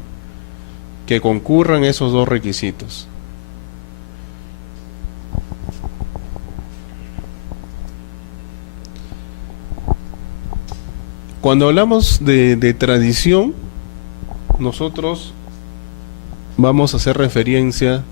que concurran esos dos requisitos. Cuando hablamos de tradición, nosotros vamos a hacer referencia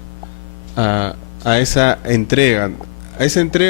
a esa entrega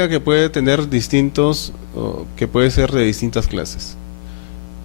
que puede tener que puede ser de distintas clases.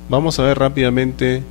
Vamos a ver rápidamente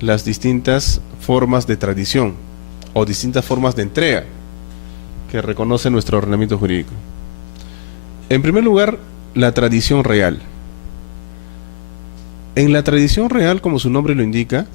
las distintas formas de tradición o distintas formas de entrega que reconoce nuestro ordenamiento jurídico. En primer lugar, la tradición real. En la tradición real, como su nombre lo indica,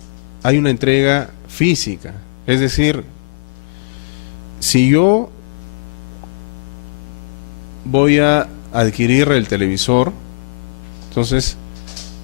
hay una entrega física. Es decir, si yo voy a adquirir el televisor, entonces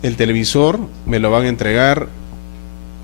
el televisor me lo van a entregar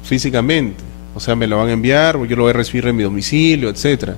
físicamente, o sea, me lo van a enviar, o yo lo voy a recibir en mi domicilio, etcétera.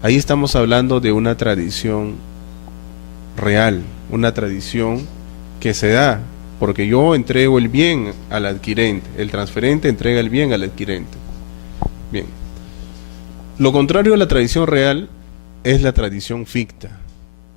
Ahí estamos hablando de una tradición real, una tradición que se da porque yo entrego el bien al adquirente, el transferente entrega el bien al adquirente. Bien. Lo contrario a la tradición real es la tradición ficta.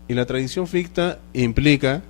Y la tradición ficta implica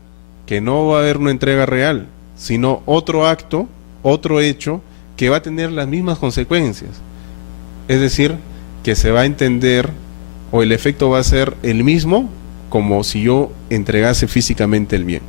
que no va a haber una entrega real, sino otro acto, otro hecho que va a tener las mismas consecuencias. Es decir, que se va a entender o el efecto va a ser el mismo como si yo entregase físicamente el bien.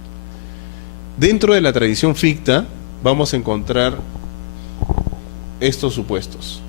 Dentro de la tradición ficta vamos a encontrar estos supuestos: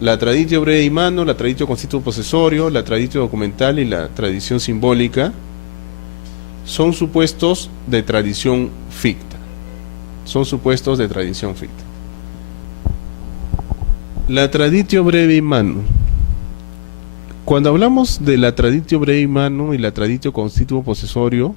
la traditio breve mano, la traditio constituo posesorio, la traditio documental y la tradición simbólica son supuestos de tradición ficta. Son supuestos de tradición ficta. La traditio brevi mano. Cuando hablamos de la traditio brevi mano y la traditio constituo posesorio,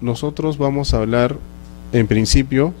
nosotros vamos a hablar, en principio,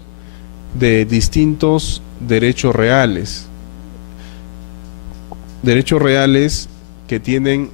de distintos derechos reales. Derechos reales que tienen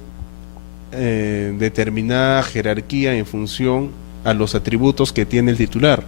determinada jerarquía en función a los atributos que tiene el titular.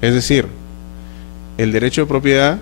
Es decir, el derecho de propiedad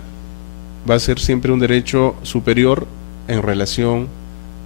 va a ser siempre un derecho superior en relación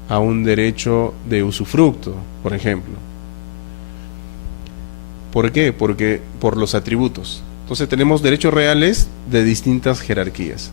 a un derecho de usufructo, por ejemplo. ¿Por qué? Porque por los atributos. Entonces tenemos derechos reales de distintas jerarquías.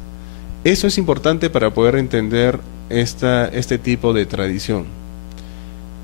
Eso es importante para poder entender este tipo de tradición.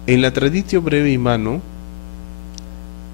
En la traditio brevi mano,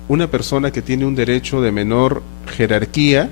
una persona que tiene un derecho de menor jerarquía,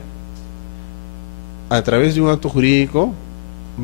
a través de un acto jurídico,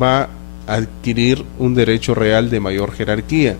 va a adquirir un derecho real de mayor jerarquía,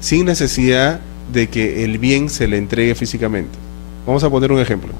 sin necesidad de que el bien se le entregue físicamente. Vamos a poner un ejemplo.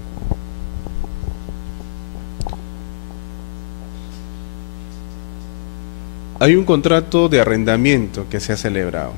Hay un contrato de arrendamiento que se ha celebrado.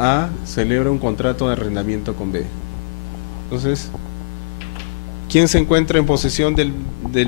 A celebra un contrato de arrendamiento con B. Entonces, ¿quién se encuentra en posesión del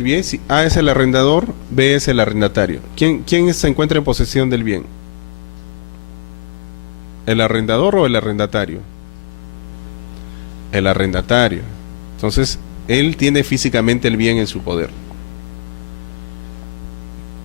bien? Si A es el arrendador, B es el arrendatario. ¿Quién se encuentra en posesión del bien? ¿El arrendador o el arrendatario? El arrendatario. Entonces, él tiene físicamente el bien en su poder.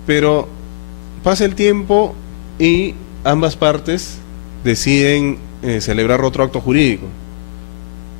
Pero pasa el tiempo y ambas partes deciden celebrar otro acto jurídico.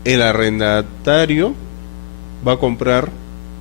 El arrendatario va a comprar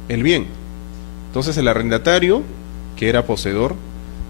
el bien. Entonces el arrendatario, que era poseedor,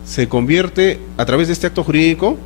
se convierte a través de este acto jurídico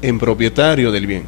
en propietario del bien.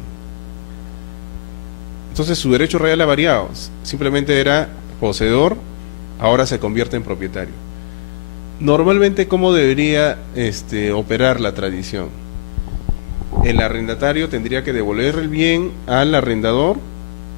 Entonces su derecho real ha variado. Simplemente era poseedor, ahora se convierte en propietario. Normalmente, ¿cómo debería operar la tradición? El arrendatario tendría que devolver el bien al arrendador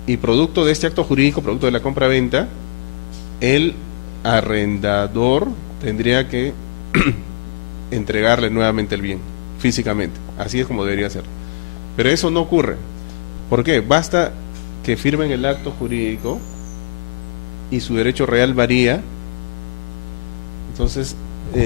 y producto de este acto jurídico, producto de la compra-venta, el arrendador tendría que entregarle nuevamente el bien, físicamente. Así es como debería ser. Pero eso no ocurre. ¿Por qué? Basta que firmen el acto jurídico y su derecho real varía. Entonces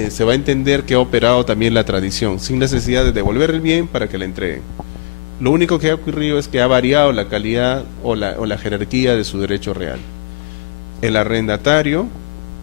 se va a entender que ha operado también la tradición, sin necesidad de devolver el bien para que le entreguen. Lo único que ha ocurrido es que ha variado la calidad o la jerarquía de su derecho real. El arrendatario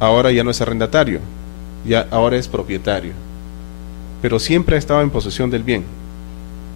ahora ya no es arrendatario, ya ahora es propietario, pero siempre ha estado en posesión del bien.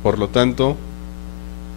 Por lo tanto,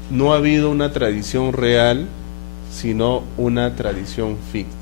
no ha habido una tradición real, sino una tradición ficta.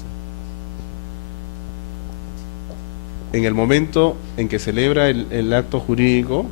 En el momento en que celebra el acto jurídico,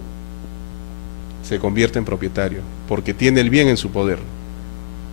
se convierte en propietario, porque tiene el bien en su poder.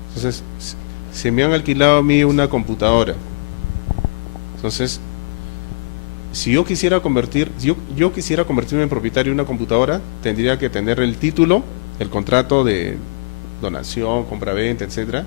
Entonces, se me han alquilado a mí una computadora. Entonces, si yo quisiera yo quisiera convertirme en propietario de una computadora, tendría que tener el título, el contrato de donación, compra-venta, etcétera,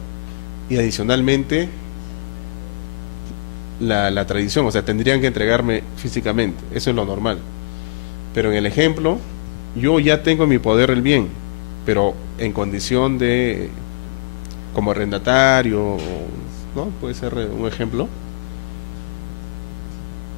y adicionalmente la tradición, o sea, tendrían que entregarme físicamente. Eso es lo normal. Pero en el ejemplo, yo ya tengo en mi poder el bien, pero en condición de como arrendatario, ¿no? Puede ser un ejemplo.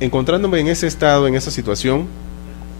Encontrándome en ese estado, en esa situación,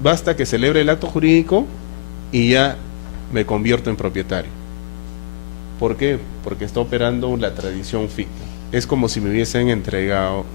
basta que celebre el acto jurídico y ya me convierto en propietario. ¿Por qué? Porque está operando la tradición ficta. Es como si me hubiesen entregado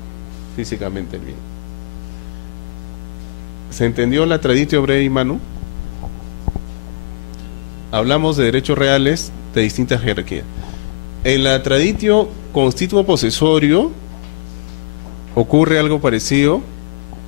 físicamente el bien. ¿Se entendió la traditio breve, Manu? Hablamos de derechos reales de distintas jerarquías. En la traditio constituo posesorio ocurre algo parecido,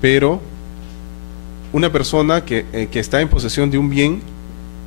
pero una persona que está en posesión de un bien,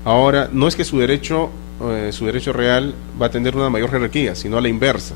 ahora no es que su derecho real va a tener una mayor jerarquía, sino a la inversa.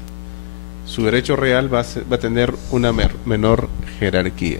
Su derecho real va a tener una menor jerarquía.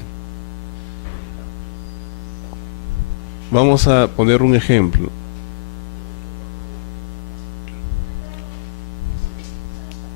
Vamos a poner un ejemplo.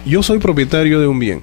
Yo soy propietario de un bien.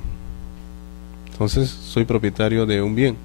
Entonces, soy propietario de un bien.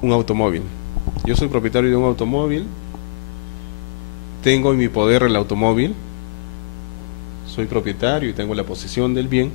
Un automóvil. Yo soy propietario de un automóvil. Tengo en mi poder el automóvil. Soy propietario y tengo la posesión del bien.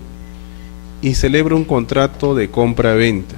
Y celebro un contrato de compra-venta,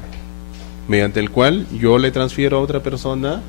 mediante el cual yo le transfiero a otra persona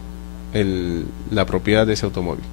la propiedad de ese automóvil.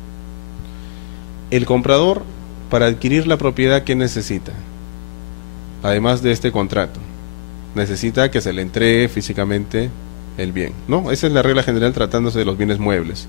El comprador, para adquirir la propiedad, ¿qué necesita? Además de este contrato, necesita que se le entregue físicamente el bien, ¿no? Esa es la regla general tratándose de los bienes muebles.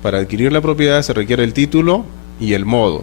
Para adquirir la propiedad se requiere el título y el modo.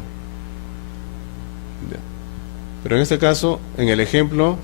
Pero en este caso, en el ejemplo,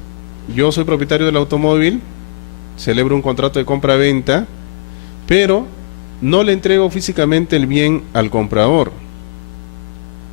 yo soy propietario del automóvil, celebro un contrato de compra-venta, pero no le entrego físicamente el bien al comprador,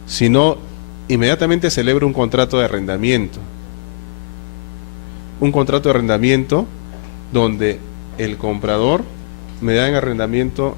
sino inmediatamente celebro un contrato de arrendamiento. Un contrato de arrendamiento donde el comprador me da en arrendamiento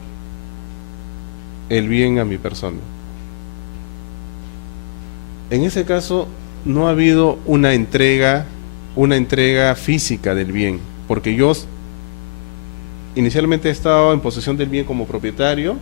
el bien a mi persona. En ese caso no ha habido una entrega física del bien, porque yo inicialmente he estado en posesión del bien como propietario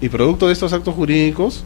y producto de estos actos jurídicos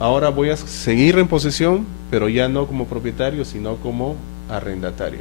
ahora voy a seguir en posesión, pero ya no como propietario, sino como arrendatario.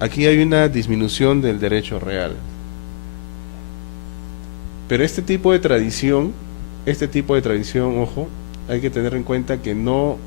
Aquí hay una disminución del derecho real. Pero este tipo de tradición, ojo, hay que tener en cuenta que no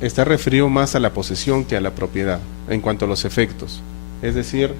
está referido más a la posesión que a la propiedad, en cuanto a los efectos. Es decir,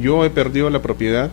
yo he perdido la propiedad,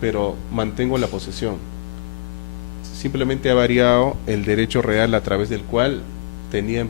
pero mantengo la posesión. Simplemente ha variado el derecho real a través del cual tenía en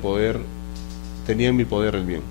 mi poder el bien.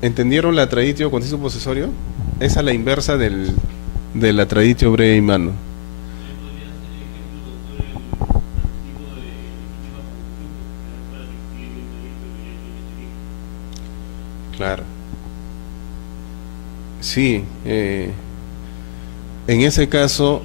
¿Entendieron la traditio constituo posesorio? Es a la inversa de la traditio breve mano. Claro. Sí, en ese caso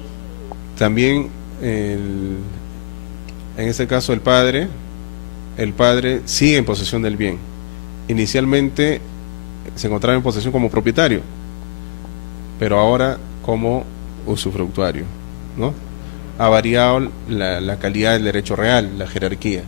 también en ese caso el padre sigue en posesión del bien. Inicialmente se encontraba en posesión como propietario, pero ahora como usufructuario, ¿no? Ha variado la calidad del derecho real, la jerarquía.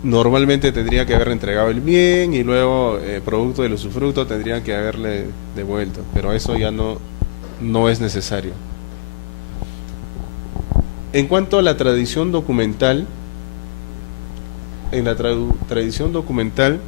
Normalmente tendría que haber entregado el bien y luego, producto del usufructo, tendrían que haberle devuelto, pero eso ya no es necesario. En cuanto a la tradición documental, en la tradición documental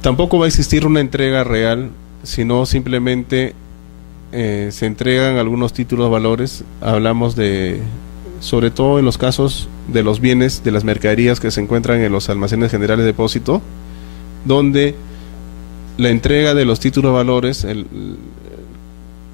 tampoco va a existir una entrega real, sino simplemente se entregan algunos títulos valores. Hablamos de, sobre todo en los casos de los bienes, de las mercaderías que se encuentran en los almacenes generales de depósito, donde la entrega de los títulos valores, el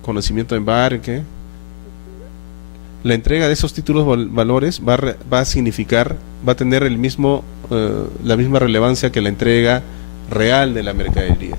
conocimiento de embarque, la entrega de esos títulos valores va a significar, va a tener el mismo, la misma relevancia que la entrega real de la mercadería.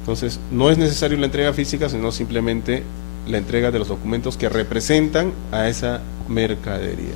Entonces, no es necesario la entrega física, sino simplemente la entrega de los documentos que representan a esa mercadería.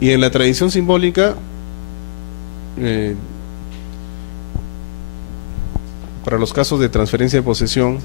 Y en la tradición simbólica, para los casos de transferencia de posesión,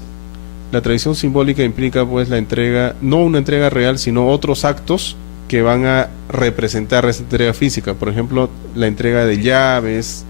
la tradición simbólica implica pues la entrega, no una entrega real, sino otros actos que van a representar esa entrega física. Por ejemplo, la entrega de llaves,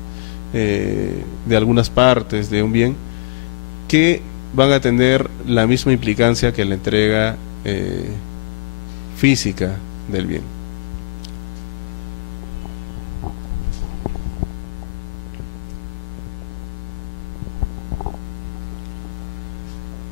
de algunas partes de un bien, que van a tener la misma implicancia que la entrega física del bien.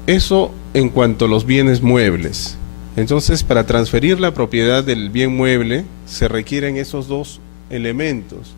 Eso en cuanto a los bienes muebles. Entonces, para transferir la propiedad del bien mueble se requieren esos dos elementos: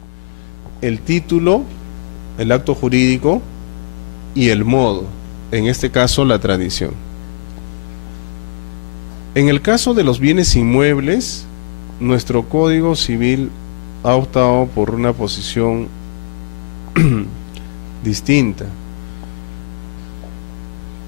el título, el acto jurídico, y el modo, en este caso la tradición. En el caso de los bienes inmuebles, nuestro Código Civil ha optado por una posición distinta,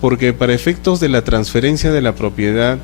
porque para efectos de la transferencia de la propiedad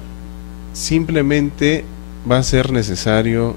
simplemente va a ser necesario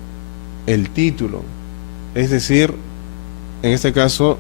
el título, es decir, en este caso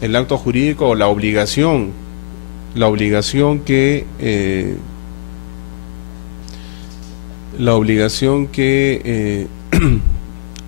el acto jurídico o la obligación que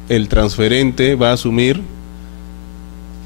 el transferente va a asumir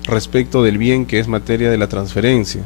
respecto del bien que es materia de la transferencia.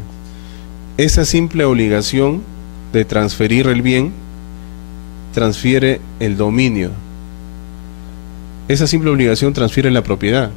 Esa simple obligación de transferir el bien transfiere el dominio. Esa simple obligación transfiere la propiedad.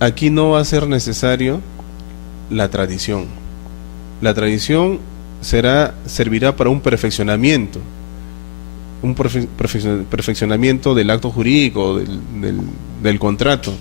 Aquí no va a ser necesario la tradición. La tradición servirá para un perfeccionamiento, perfeccionamiento del acto jurídico, del contrato.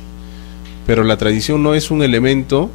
Pero la tradición no es un elemento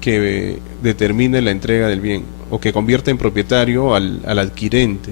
que determine la entrega del bien o que convierta en propietario al adquirente.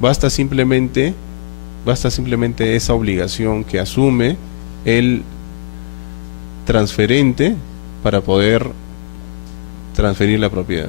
Basta simplemente esa obligación que asume el transferente para poder transferir la propiedad.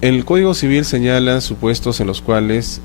El Código Civil señala supuestos en los cuales,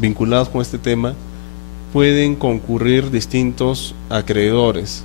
vinculados con este tema, pueden concurrir distintos acreedores.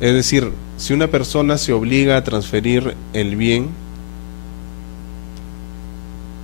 Es decir, si una persona se obliga a transferir el bien,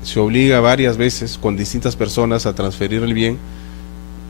se obliga varias veces con distintas personas a transferir el bien,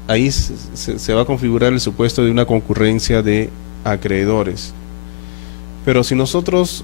ahí se va a configurar el supuesto de una concurrencia de acreedores. Pero si nosotros,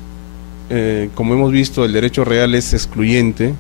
como hemos visto, el derecho real es excluyente,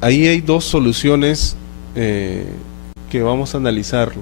ahí hay dos soluciones que vamos a analizarlo.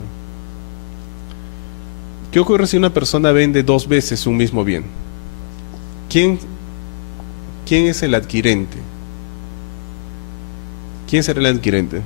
¿Qué ocurre si una persona vende dos veces un mismo bien? ¿Quién es el adquirente? ¿Quién será el adquirente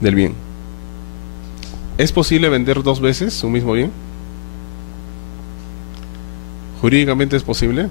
del bien? ¿Es posible vender dos veces un mismo bien? ¿Jurídicamente es posible?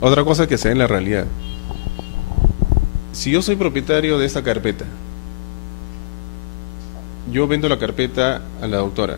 Otra cosa que sea en la realidad. Si yo soy propietario de esta carpeta, yo vendo la carpeta a la doctora.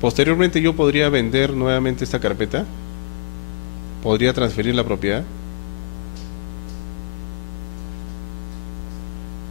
Posteriormente yo podría vender nuevamente esta carpeta, podría transferir la propiedad.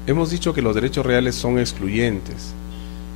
Hemos dicho que los derechos reales son excluyentes.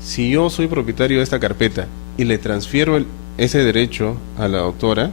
Si yo soy propietario de esta carpeta y le transfiero ese derecho a la doctora,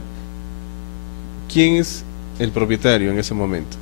¿quién es el propietario en ese momento?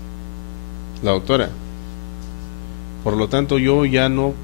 La doctora. Por lo tanto, yo ya no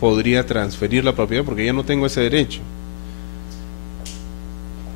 podría transferir la propiedad porque ya no tengo ese derecho.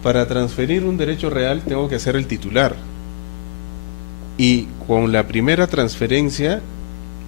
Para transferir un derecho real tengo que ser el titular. Y con la primera transferencia,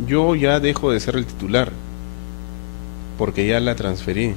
yo ya dejo de ser el titular, porque ya la transferí.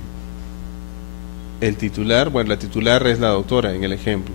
El titular, bueno, la titular es la doctora en el ejemplo.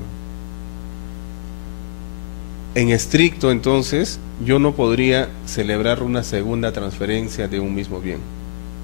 En estricto, entonces, yo no podría celebrar una segunda transferencia de un mismo bien.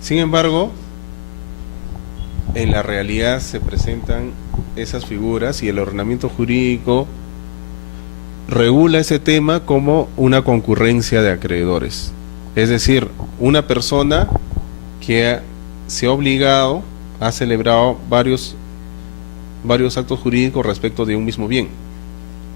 Sin embargo, en la realidad se presentan esas figuras y el ordenamiento jurídico regula ese tema como una concurrencia de acreedores. Es decir, una persona que se ha obligado, ha celebrado varios actos jurídicos respecto de un mismo bien,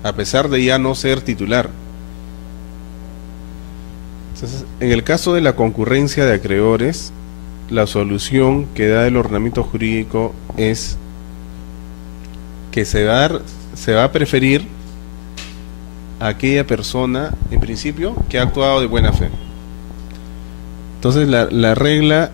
a pesar de ya no ser titular. Entonces, en el caso de la concurrencia de acreedores, la solución que da el ordenamiento jurídico es que se va a preferir a aquella persona, en principio, que ha actuado de buena fe. Entonces la regla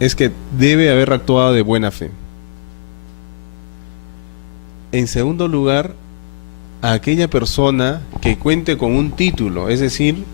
es que debe haber actuado de buena fe. En segundo lugar, a aquella persona que cuente con un título, es decir,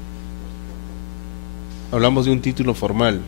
hablamos de un título formal,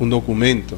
un documento,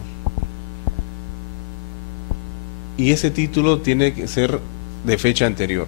y ese título tiene que ser de fecha anterior.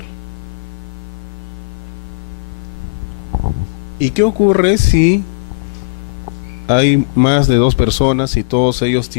¿Y qué ocurre si hay más de dos personas y todos ellos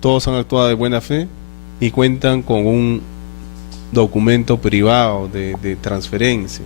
todos han actuado de buena fe y cuentan con un documento privado de transferencia?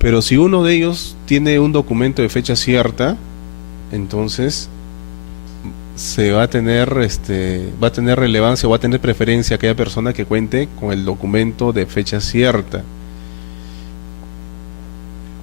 Pero si uno de ellos tiene un documento de fecha cierta, entonces va a tener relevancia o va a tener preferencia aquella persona que cuente con el documento de fecha cierta.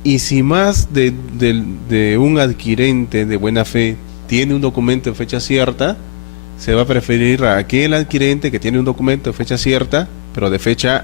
Y si más de un adquirente de buena fe tiene un documento de fecha cierta, se va a preferir a aquel adquirente que tiene un documento de fecha cierta, pero de fecha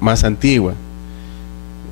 más antigua.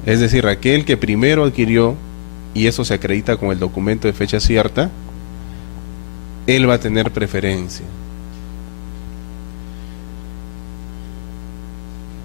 Es decir, aquel que primero adquirió, y eso se acredita con el documento de fecha cierta, él va a tener preferencia.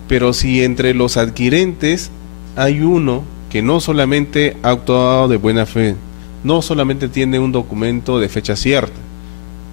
Pero si entre los adquirentes hay uno que no solamente ha actuado de buena fe, no solamente tiene un documento de fecha cierta,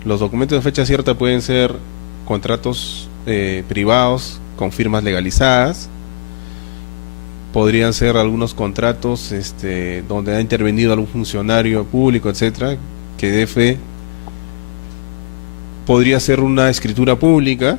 los documentos de fecha cierta pueden ser contratos privados con firmas legalizadas, podrían ser algunos contratos donde ha intervenido algún funcionario público, etcétera, que dé fe. Podría ser una escritura pública.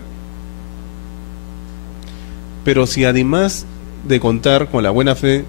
Pero si además de contar con la buena fe,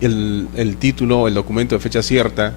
el título, el documento de fecha cierta,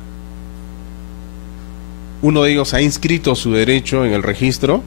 uno de ellos ha inscrito su derecho en el registro,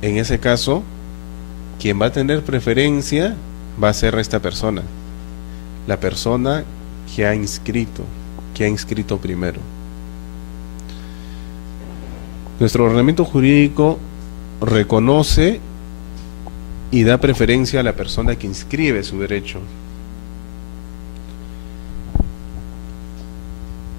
en ese caso, quien va a tener preferencia va a ser esta persona, la persona que ha inscrito primero. Nuestro ordenamiento jurídico reconoce y da preferencia a la persona que inscribe su derecho.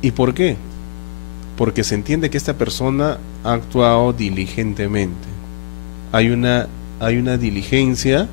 ¿Y por qué? Porque se entiende que esta persona ha actuado diligentemente. Hay una diligencia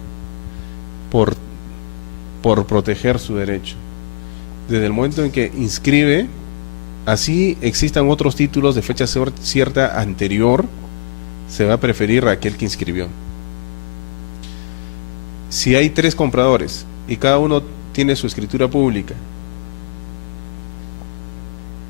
por proteger su derecho. Desde el momento en que inscribe, así existan otros títulos de fecha cierta anterior, se va a preferir a aquel que inscribió. Si hay 3 compradores y cada uno tiene su escritura pública,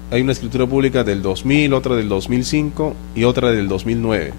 hay una escritura pública del 2000, otra del 2005 y otra del 2009.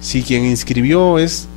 Si quien inscribió es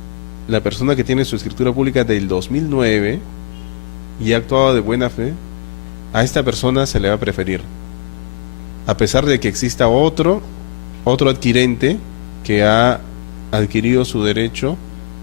la persona que tiene su escritura pública del 2009 y ha actuado de buena fe, a esta persona se le va a preferir, a pesar de que exista otro adquirente que ha adquirido su derecho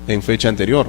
en fecha anterior.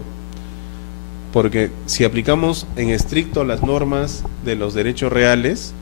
Porque si aplicamos en estricto las normas de los derechos reales,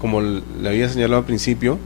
como le había señalado al principio,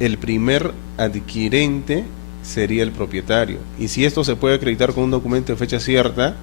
el primer adquirente sería el propietario. Y si esto se puede acreditar con un documento de fecha cierta,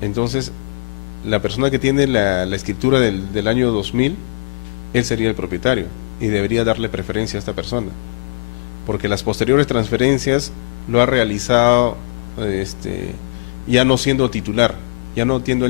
entonces la persona que tiene la escritura del año 2000, él sería el propietario y debería darle preferencia a esta persona, porque las posteriores transferencias lo ha realizado ya no siendo titular, ya no teniendo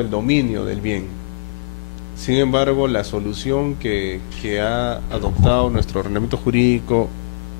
el dominio del bien. Sin embargo, la solución que ha adoptado nuestro ordenamiento jurídico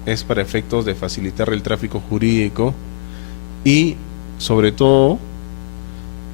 es para efectos de facilitar el tráfico jurídico y, sobre todo,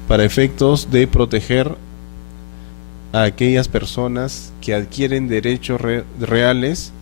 para efectos de proteger a aquellas personas que adquieren derechos reales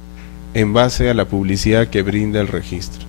en base a la publicidad que brinda el registro.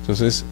Entonces,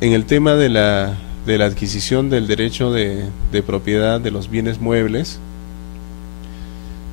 en el tema de la adquisición del derecho de propiedad de los bienes muebles,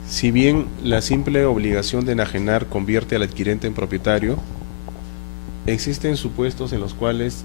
si bien la simple obligación de enajenar convierte al adquirente en propietario, existen supuestos en los cuales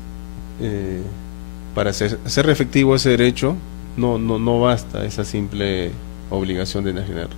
para hacer efectivo ese derecho no basta esa simple obligación de enajenar.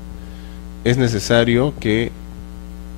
Es necesario que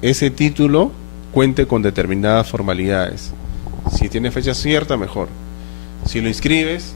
ese título cuente con determinadas formalidades. Si tiene fecha cierta, mejor. Si lo inscribes,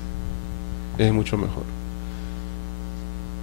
es mucho mejor.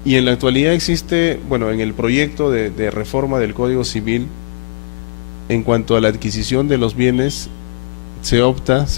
Y en la actualidad existe, bueno, en el proyecto de reforma del Código Civil, en cuanto a la adquisición de los bienes, se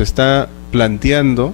está planteando,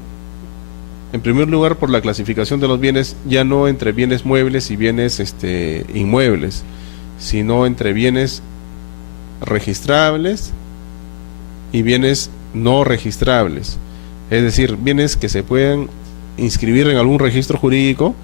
en primer lugar, por la clasificación de los bienes, ya no entre bienes muebles y bienes inmuebles, sino entre bienes registrables y bienes no registrables. Es decir, bienes que se puedan inscribir en algún registro jurídico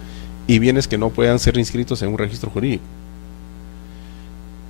y bienes que no puedan ser inscritos en un registro jurídico.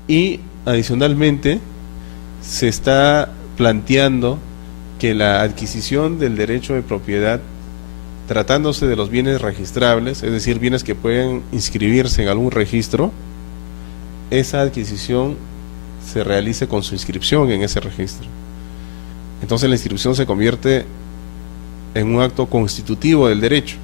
Y adicionalmente se está planteando que la adquisición del derecho de propiedad, tratándose de los bienes registrables, es decir, bienes que pueden inscribirse en algún registro, esa adquisición se realice con su inscripción en ese registro. Entonces la inscripción se convierte en un acto constitutivo del derecho,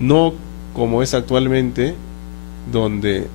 no como es actualmente, donde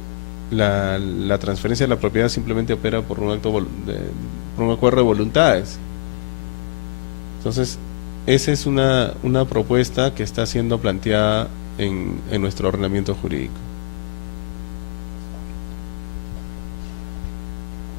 la transferencia de la propiedad simplemente opera por un acuerdo de voluntades. Entonces, esa es una propuesta que está siendo planteada en nuestro ordenamiento jurídico.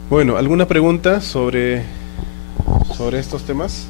Bueno, ¿alguna pregunta sobre estos temas?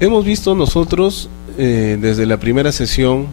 Hemos visto nosotros desde la primera sesión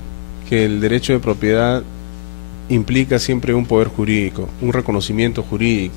que el derecho de propiedad implica siempre un poder jurídico, un reconocimiento jurídico,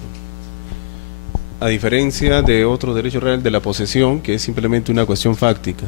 a diferencia de otro derecho real de la posesión, que es simplemente una cuestión fáctica,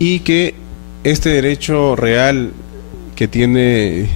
y que este derecho real que tiene,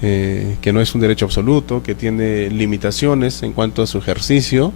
que no es un derecho absoluto, que tiene limitaciones en cuanto a su ejercicio,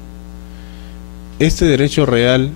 este derecho real,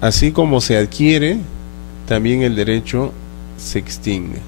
así como se adquiere, también el derecho se extingue.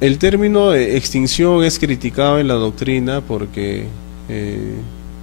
El término de extinción es criticado en la doctrina porque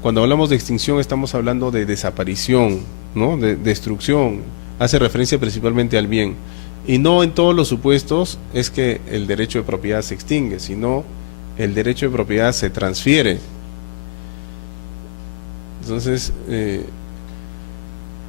cuando hablamos de extinción estamos hablando de desaparición, ¿no? De destrucción. Hace referencia principalmente al bien. Y no en todos los supuestos es que el derecho de propiedad se extingue, sino el derecho de propiedad se transfiere. Entonces,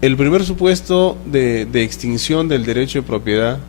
el primer supuesto de extinción del derecho de propiedad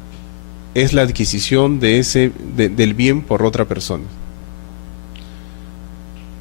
es la adquisición del bien por otra persona.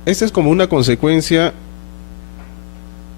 Esta es como una consecuencia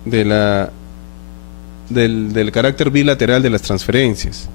del carácter bilateral de las transferencias.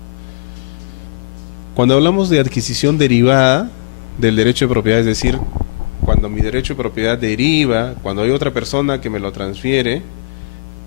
Cuando hablamos de adquisición derivada, del derecho de propiedad, es decir, cuando mi derecho de propiedad deriva, cuando hay otra persona que me lo transfiere,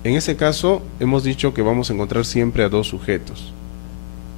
en ese caso hemos dicho que vamos a encontrar siempre a dos sujetos,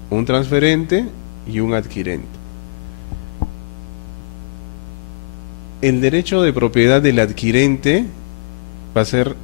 un transferente y un adquirente. El derecho de propiedad del adquirente va a ser,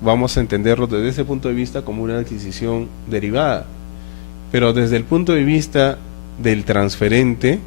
vamos a entenderlo desde ese punto de vista como una adquisición derivada, pero desde el punto de vista del transferente,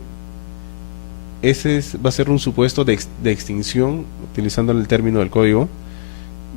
va a ser un supuesto de extinción, utilizando el término del código,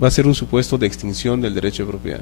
va a ser un supuesto de extinción del derecho de propiedad.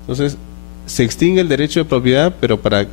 Entonces, se extingue el derecho de propiedad, pero para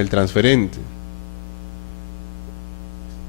el transferente.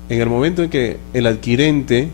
En el momento en que el adquirente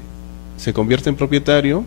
se convierte en propietario,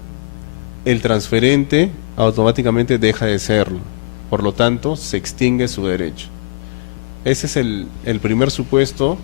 el transferente automáticamente deja de serlo. Por lo tanto, se extingue su derecho. Ese es el primer supuesto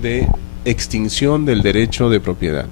de extinción del derecho de propiedad.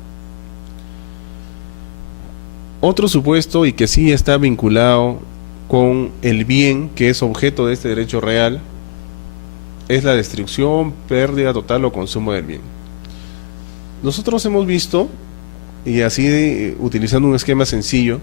Otro supuesto, y que sí está vinculado con el bien que es objeto de este derecho real, es la destrucción, pérdida total o consumo del bien. Nosotros hemos visto, y así utilizando un esquema sencillo,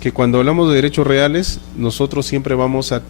que cuando hablamos de derechos reales, nosotros siempre vamos a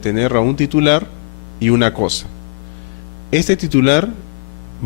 tener a un titular y una cosa. Este titular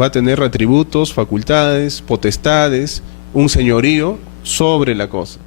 va a tener atributos, facultades, potestades, un señorío sobre la cosa.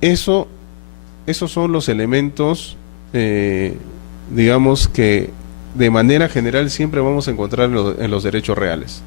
Esos son los elementos, digamos, que de manera general siempre vamos a encontrar en los derechos reales.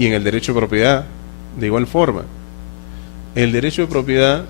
Y en el derecho de propiedad, de igual forma. El derecho de propiedad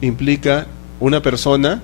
implica una persona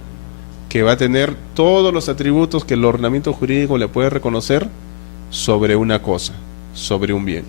que va a tener todos los atributos que el ordenamiento jurídico le puede reconocer sobre una cosa, sobre un bien.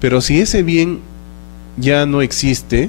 Pero si ese bien ya no existe,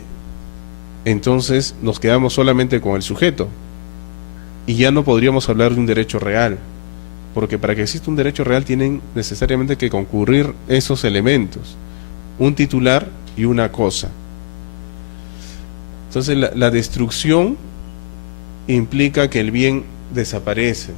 entonces nos quedamos solamente con el sujeto y ya no podríamos hablar de un derecho real, porque para que exista un derecho real tienen necesariamente que concurrir esos elementos, un titular y una cosa. Entonces la destrucción implica que el bien desaparece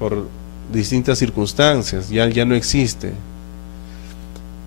por distintas circunstancias, ya no existe.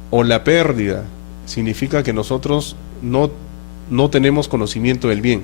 O la pérdida significa que nosotros no tenemos conocimiento del bien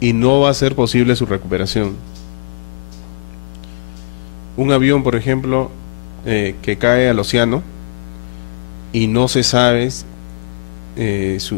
y no va a ser posible su recuperación. Un avión, por ejemplo, que cae al océano y no se sabe,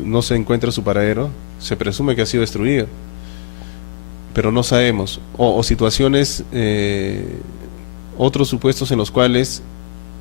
no se encuentra su paradero, se presume que ha sido destruido, pero no sabemos. O situaciones, otros supuestos en los cuales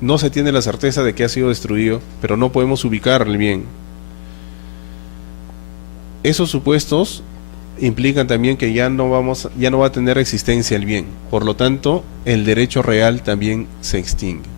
no se tiene la certeza de que ha sido destruido, pero no podemos ubicar el bien. Esos supuestos implican también que ya no va a tener existencia el bien. Por lo tanto, el derecho real también se extingue.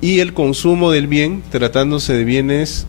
Y el consumo del bien, tratándose de bienes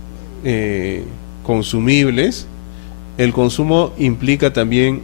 consumibles, el consumo implica también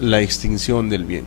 la extinción del bien.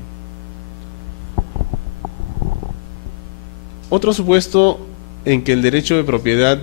Otro supuesto en que el derecho de propiedad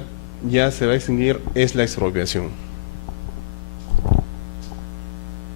ya se va a extinguir es la expropiación.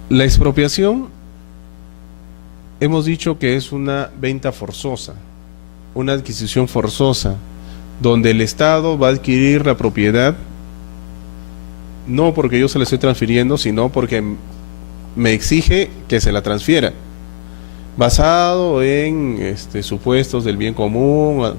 La expropiación hemos dicho que es una venta forzosa, una adquisición forzosa, donde el Estado va a adquirir la propiedad no porque yo se la estoy transfiriendo, sino porque me exige que se la transfiera, basado en supuestos del bien común,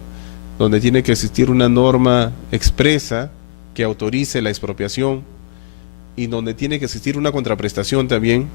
donde tiene que existir una norma expresa que autorice la expropiación y donde tiene que existir una contraprestación también,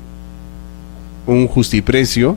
un justiprecio.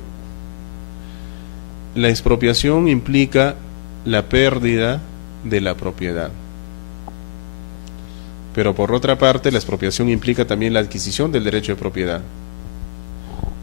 La expropiación implica la pérdida de la propiedad. Pero por otra parte, la expropiación implica también la adquisición del derecho de propiedad.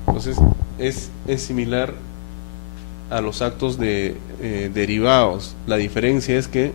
Entonces, es similar a los actos derivados. La diferencia es que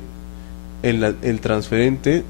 el transferente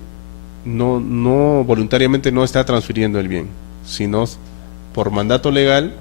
no voluntariamente no está transfiriendo el bien, sino por mandato legal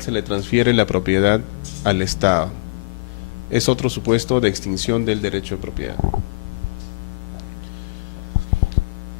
se le transfiere la propiedad al Estado. Es otro supuesto de extinción del derecho de propiedad.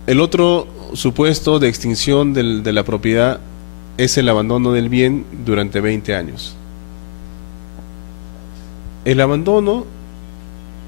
El otro supuesto de extinción de la propiedad es el abandono del bien durante 20 años. El abandono,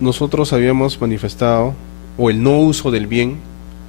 nosotros habíamos manifestado, o el no uso del bien,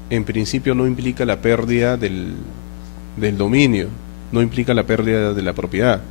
en principio no implica la pérdida del dominio, no implica la pérdida de la propiedad,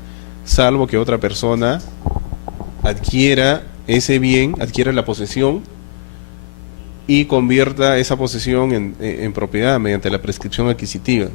salvo que otra persona adquiera ese bien, adquiera la posesión y convierta esa posesión en propiedad mediante la prescripción adquisitiva.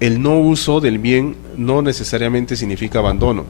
El no uso del bien no necesariamente significa abandono.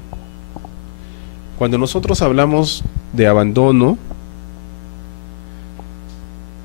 Cuando nosotros hablamos de abandono,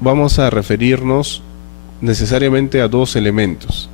vamos a referirnos necesariamente a dos elementos: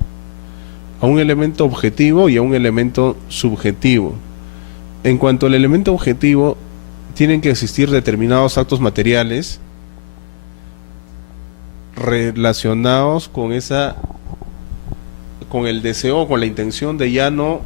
a un elemento objetivo y a un elemento subjetivo. En cuanto al elemento objetivo, tienen que existir determinados actos materiales relacionados con el deseo, con la intención de ya no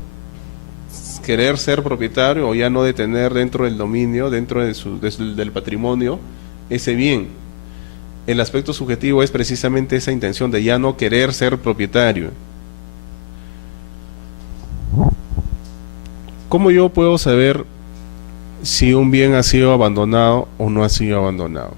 querer ser propietario o ya no de tener dentro del dominio, dentro del patrimonio, ese bien. El aspecto subjetivo es precisamente esa intención de ya no querer ser propietario. ¿Cómo yo puedo saber si un bien ha sido abandonado o no ha sido abandonado?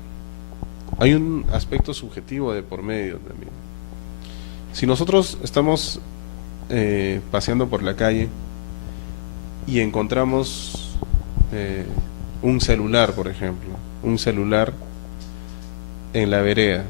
Hay un aspecto subjetivo de por medio también. Si nosotros estamos paseando por la calle y encontramos un celular, por ejemplo, un celular en la vereda,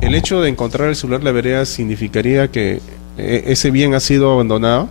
el hecho de encontrar el celular en la vereda significaría que ese bien ha sido abandonado.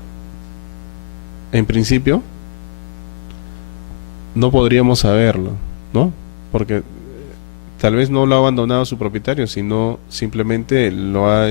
En principio no podríamos saberlo, ¿no? Porque tal vez no lo ha abandonado su propietario, sino simplemente lo ha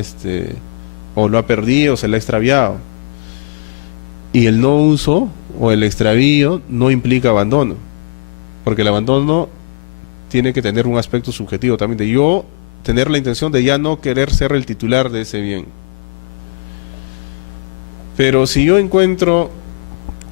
o lo ha perdido, se lo ha extraviado. Y el no uso o el extravío no implica abandono, porque el abandono tiene que tener un aspecto subjetivo también, de yo tener la intención de ya no querer ser el titular de ese bien. Pero si yo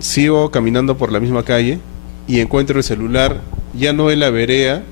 sigo caminando por la misma calle y encuentro el celular ya no en la vereda,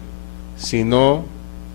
sino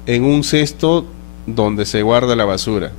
en un cesto donde se guarda la basura,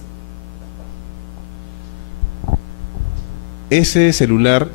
ese celular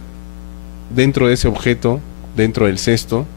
dentro de ese objeto, dentro del cesto,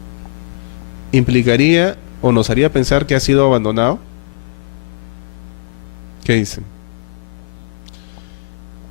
implicaría o nos haría pensar que ha sido abandonado. ¿Qué dicen?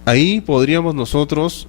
Ahí podríamos nosotros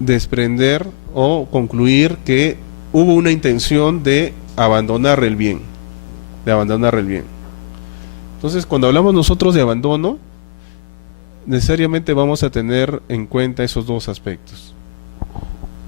desprender o concluir que hubo una intención de abandonar el bien, Entonces, cuando hablamos nosotros de abandono, necesariamente vamos a tener en cuenta esos dos aspectos: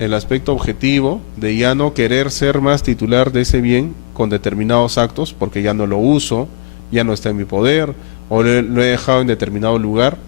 el aspecto objetivo de ya no querer ser más titular de ese bien con determinados actos, porque ya no lo uso, ya no está en mi poder, o lo he dejado en determinado lugar,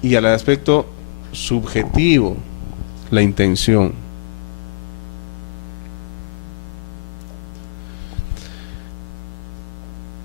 y al aspecto subjetivo, la intención.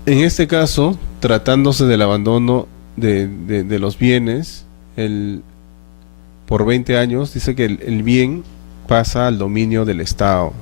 En este caso, tratándose del abandono de los bienes, por 20 años dice que el bien pasa al dominio del Estado,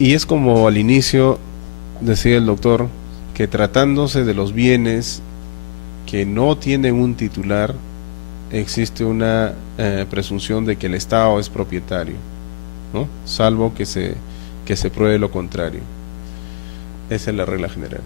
Y es como al inicio decía el doctor, que tratándose de los bienes que no tienen un titular, existe una presunción de que el Estado es propietario, ¿no? Salvo que se pruebe lo contrario. Esa es la regla general.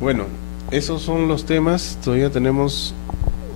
Bueno, esos son los temas. Todavía tenemos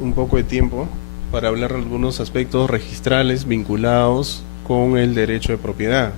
un poco de tiempo para hablar de algunos aspectos registrales vinculados con el derecho de propiedad.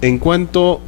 En cuanto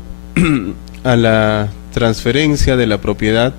a la transferencia de la propiedad,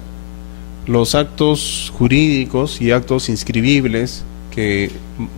los actos jurídicos y actos inscribibles que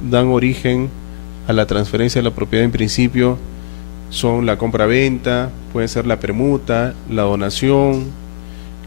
dan origen a la transferencia de la propiedad en principio son la compra-venta, puede ser la permuta, la donación,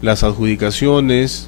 las adjudicaciones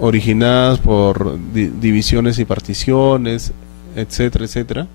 originadas por divisiones y particiones, etcétera, etcétera.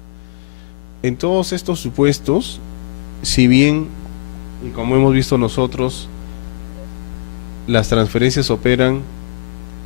En todos estos supuestos, si bien, y como hemos visto nosotros, las transferencias operan,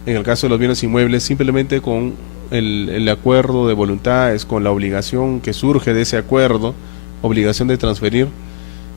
en el caso de los bienes inmuebles, simplemente con el acuerdo de voluntades, con la obligación que surge de ese acuerdo, obligación de transferir.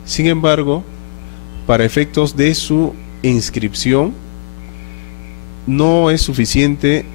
Sin embargo, para efectos de su inscripción, no es suficiente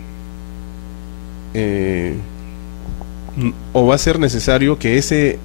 o va a ser necesario que ese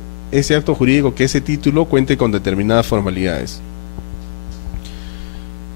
acto jurídico, que ese título cuente con determinadas formalidades.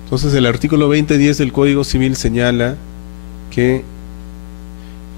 Entonces el artículo 2010 del Código Civil señala que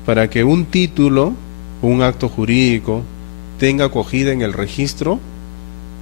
para que un título, un acto jurídico, tenga acogida en el registro,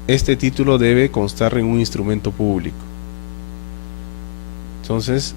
este título debe constar en un instrumento público. Entonces,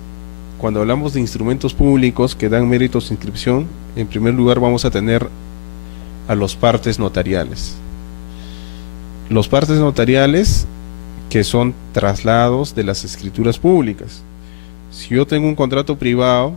cuando hablamos de instrumentos públicos que dan mérito a su inscripción, en primer lugar vamos a tener a los partes notariales. Los partes notariales, que son traslados de las escrituras públicas. Si yo tengo un contrato privado,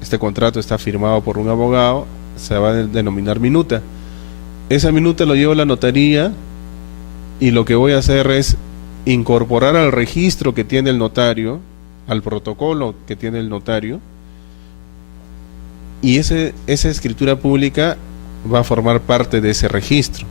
este contrato está firmado por un abogado, se va a denominar minuta. Esa minuta lo llevo a la notaría y lo que voy a hacer es incorporar al registro que tiene el notario, al protocolo que tiene el notario, y esa escritura pública va a formar parte de ese registro.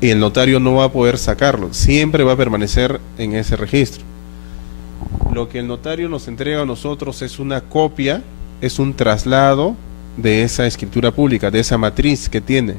Y el notario no va a poder sacarlo, siempre va a permanecer en ese registro. Lo que el notario nos entrega a nosotros es una copia, es un traslado de esa escritura pública, de esa matriz que tiene.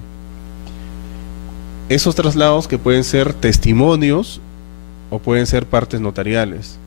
Esos traslados que pueden ser testimonios o pueden ser partes notariales.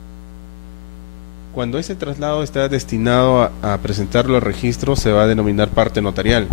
Cuando ese traslado está destinado a presentarlo al registro, se va a denominar parte notarial.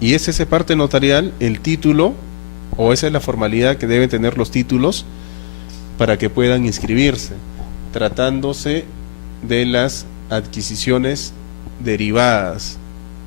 Y es ese parte notarial el título, o esa es la formalidad que deben tener los títulos para que puedan inscribirse, tratándose de las adquisiciones derivadas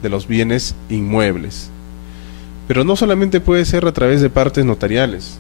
de los bienes inmuebles. Pero no solamente puede ser a través de partes notariales,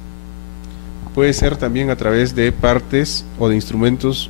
puede ser también a través de partes o de instrumentos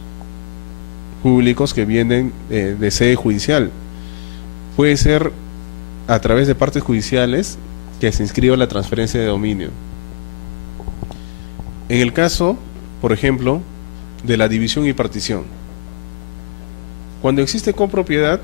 públicos que vienen de sede judicial. Puede ser a través de partes judiciales que se inscriba la transferencia de dominio. En el caso, por ejemplo, de la división y partición, cuando existe copropiedad,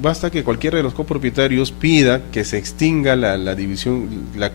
basta que cualquiera de los copropietarios pida que se extinga la división,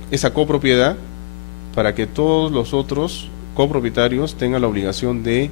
esa copropiedad, para que todos los otros copropietarios tengan la obligación de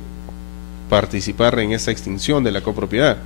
participar en esa extinción de la copropiedad.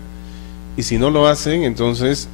Y si no lo hacen, entonces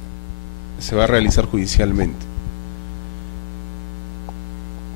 se va a realizar judicialmente.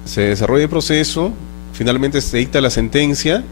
Se desarrolla el proceso, finalmente se dicta la sentencia,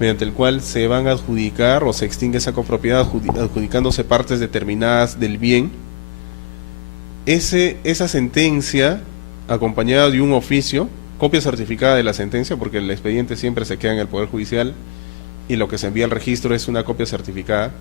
mediante el cual se van a adjudicar o se extingue esa copropiedad, adjudicándose partes determinadas del bien. Esa sentencia, acompañada de un oficio, copia certificada de la sentencia, porque el expediente siempre se queda en el Poder Judicial y lo que se envía al registro es una copia certificada.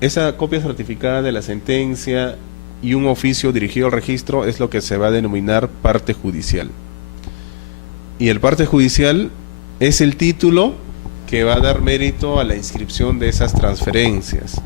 Esa copia certificada de la sentencia y un oficio dirigido al registro es lo que se va a denominar parte judicial. Y el parte judicial es el título que va a dar mérito a la inscripción de esas transferencias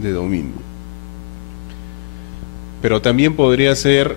de dominio. Pero también podría ser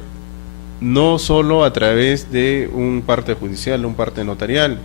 no solo a través de un parte judicial, un parte notarial,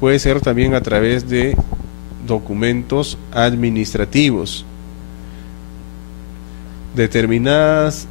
puede ser también a través de documentos administrativos. Determinadas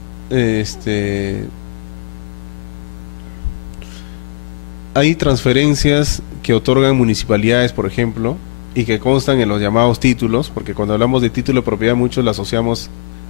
hay transferencias que otorgan municipalidades, por ejemplo, y que constan en los llamados títulos, porque cuando hablamos de título de propiedad muchos lo asociamos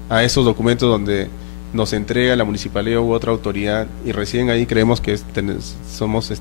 a esos documentos donde nos entrega la municipalidad u otra autoridad y recién ahí creemos que ese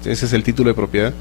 es el título de propiedad.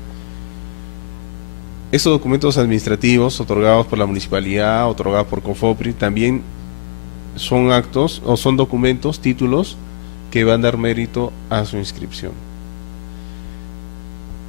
Esos documentos administrativos otorgados por la municipalidad, otorgados por COFOPRI, también son actos o son documentos, títulos que van a dar mérito a su inscripción.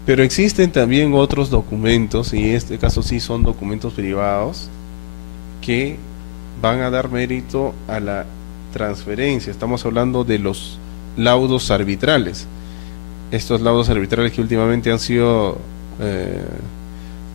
Pero existen también otros documentos, y en este caso sí son documentos privados, que van a dar mérito a la transferencia. Estamos hablando de los laudos arbitrales. Estos laudos arbitrales que últimamente han sido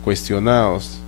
cuestionados.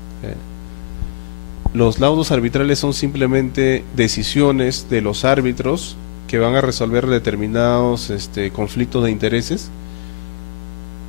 Los laudos arbitrales son simplemente decisiones de los árbitros que van a resolver determinados conflictos de intereses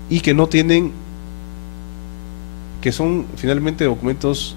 y que no tienen, que son finalmente documentos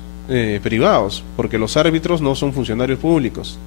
privados, porque los árbitros no son funcionarios públicos,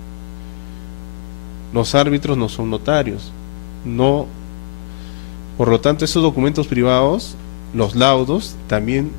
los árbitros no son notarios, no. Por lo tanto, esos documentos privados, los laudos, también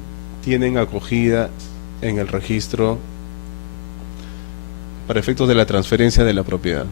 tienen acogida en el registro para efectos de la transferencia de la propiedad.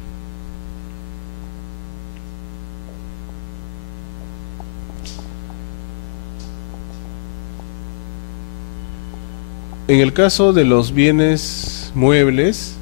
En el caso de los bienes muebles,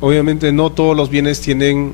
obviamente no todos los bienes tienen,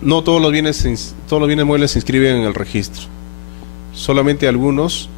no todos los bienes muebles se inscriben en el registro. Solamente algunos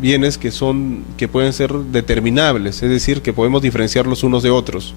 bienes que pueden ser determinables, es decir, que podemos diferenciarlos unos de otros.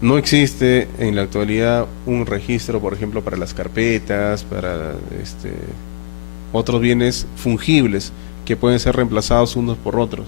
No existe en la actualidad un registro, por ejemplo, para las carpetas, para otros bienes fungibles que pueden ser reemplazados unos por otros.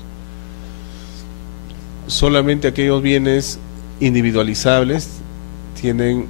Solamente aquellos bienes individualizables tienen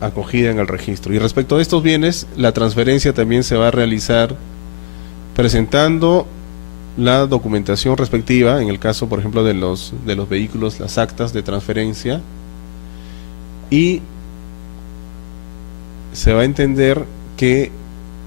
acogida en el registro. Y respecto a estos bienes, la transferencia también se va a realizar presentando la documentación respectiva, en el caso, por ejemplo, de los vehículos, las actas de transferencia, y se va a entender que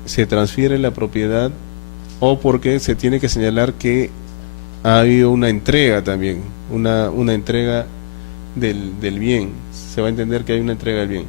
se transfiere la propiedad, o porque se tiene que señalar que ha habido una entrega también, una entrega del bien. Se va a entender que hay una entrega del bien.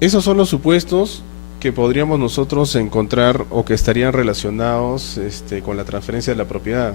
Esos son los supuestos que podríamos nosotros encontrar o que estarían relacionados con la transferencia de la propiedad.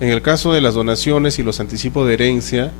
En el caso de las donaciones y los anticipos de herencia,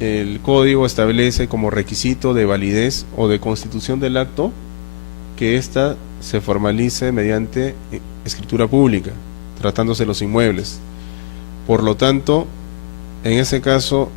el código establece como requisito de validez o de constitución del acto que ésta se formalice mediante escritura pública, tratándose de los inmuebles. Por lo tanto, en ese caso,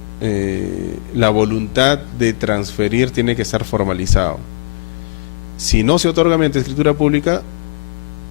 la voluntad de transferir tiene que estar formalizado. Si no se otorga mediante escritura pública,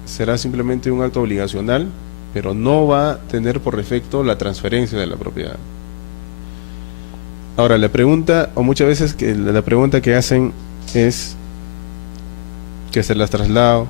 será simplemente un acto obligacional, pero no va a tener por efecto la transferencia de la propiedad. Ahora, la pregunta, o muchas veces la pregunta que hacen es, que se las traslado: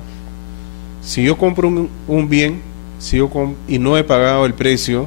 si yo compro un bien, y no he pagado el precio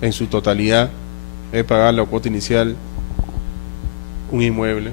en su totalidad, he pagado la cuota inicial, un inmueble,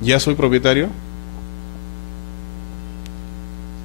¿ya soy propietario?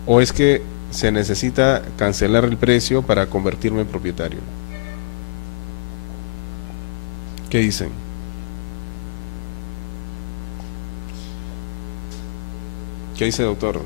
¿O es que se necesita cancelar el precio para convertirme en propietario? ¿Qué dicen? ¿Qué dice, doctor?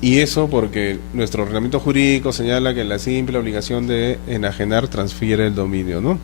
Y eso porque nuestro ordenamiento jurídico señala que la simple obligación de enajenar transfiere el dominio, ¿no?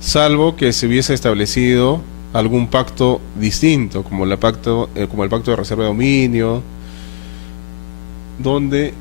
Salvo que se hubiese establecido algún pacto distinto, como el pacto de reserva de dominio, donde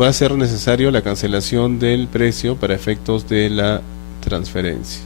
va a ser necesario la cancelación del precio para efectos de la transferencia.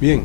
Bien.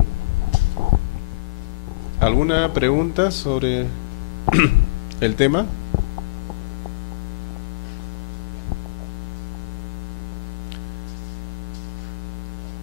¿Alguna pregunta sobre el tema?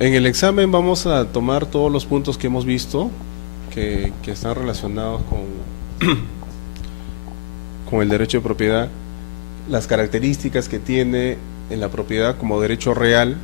En el examen vamos a tomar todos los puntos que hemos visto que están relacionados con el derecho de propiedad, las características que tiene en la propiedad como derecho real,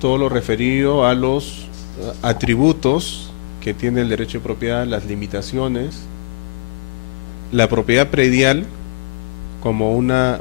todo lo referido a los atributos que tiene el derecho de propiedad, las limitaciones, la propiedad predial como una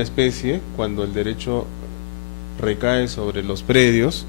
especie, cuando el derecho recae sobre los predios.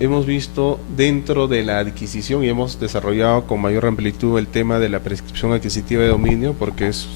Hemos visto dentro de la adquisición y hemos desarrollado con mayor amplitud el tema de la prescripción adquisitiva de dominio, porque es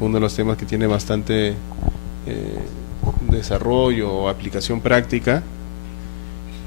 uno de los temas que tiene bastante desarrollo o aplicación práctica.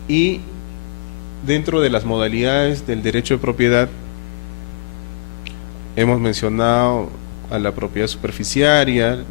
Y dentro de las modalidades del derecho de propiedad hemos mencionado a la propiedad superficiaria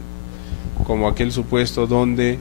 como aquel supuesto donde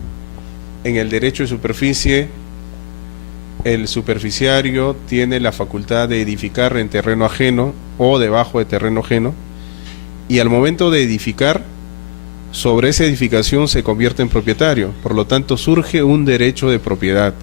en el derecho de superficie el superficiario tiene la facultad de edificar en terreno ajeno o debajo de terreno ajeno, y al momento de edificar sobre esa edificación se convierte en propietario. Por lo tanto, surge un derecho de propiedad.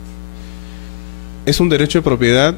Es un derecho de propiedad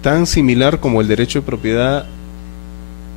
tan similar como el derecho de propiedad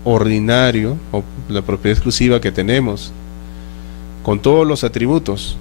ordinario o la propiedad exclusiva que tenemos, con todos los atributos,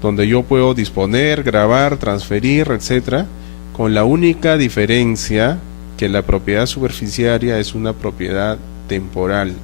donde yo puedo disponer, grabar, transferir, etcétera, con la única diferencia que la propiedad superficiaria es una propiedad temporal.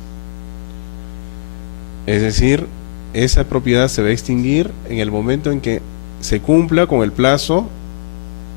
Es decir, esa propiedad se va a extinguir en el momento en que se cumpla con el plazo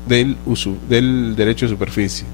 del derecho de superficie.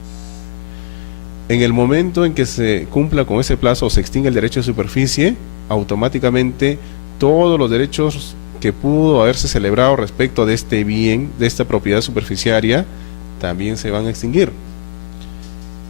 En el momento en que se cumpla con ese plazo o se extinga el derecho de superficie, automáticamente todos los derechos que pudo haberse celebrado respecto de este bien, de esta propiedad superficiaria, también se van a extinguir.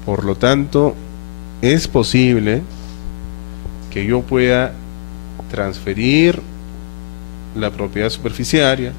Por lo tanto, es posible que yo pueda transferir la propiedad superficiaria,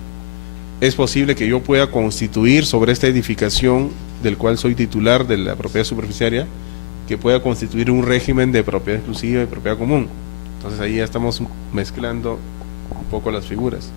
es posible que yo pueda constituir sobre esta edificación del cual soy titular de la propiedad superficiaria, que pueda constituir un régimen de propiedad exclusiva y propiedad común. Entonces ahí ya estamos mezclando un poco las figuras.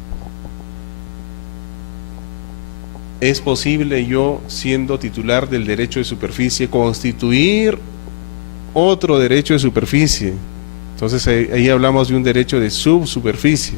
Es posible yo, siendo titular del derecho de superficie, constituir otro derecho de superficie. Entonces ahí hablamos de un derecho de subsuperficie,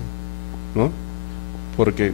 ¿no? Porque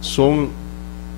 son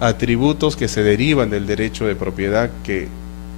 atributos que se derivan del derecho de propiedad que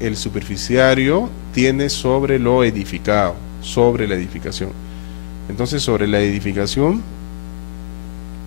el superficiario tiene sobre lo edificado, sobre la edificación. Entonces, sobre la edificación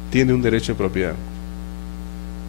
tiene un derecho de propiedad,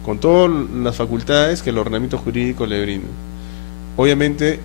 con todas las facultades que el ordenamiento jurídico le brinda. Obviamente,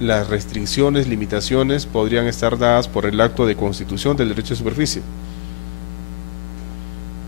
las restricciones, limitaciones podrían estar dadas por el acto de constitución del derecho de superficie.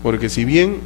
Porque si bien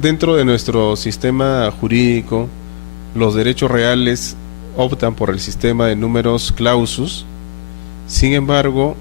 dentro de nuestro sistema jurídico los derechos reales optan por el sistema de numerus clausus, sin embargo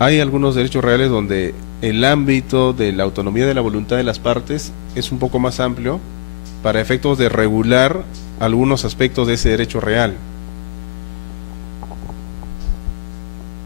hay algunos derechos reales donde el ámbito de la autonomía de la voluntad de las partes es un poco más amplio para efectos de regular algunos aspectos de ese derecho real.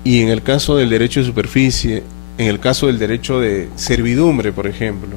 Y en el caso del derecho de superficie, en el caso del derecho de servidumbre, por ejemplo,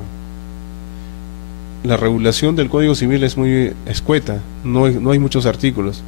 la regulación del Código Civil es muy escueta, no hay muchos artículos.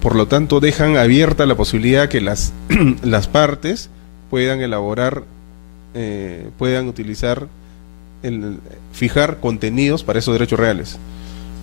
Por lo tanto, dejan abierta la posibilidad que las partes puedan elaborar, puedan utilizar, fijar contenidos para esos derechos reales.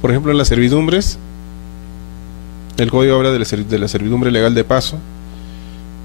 Por ejemplo, en las servidumbres, el Código habla de la servidumbre legal de paso,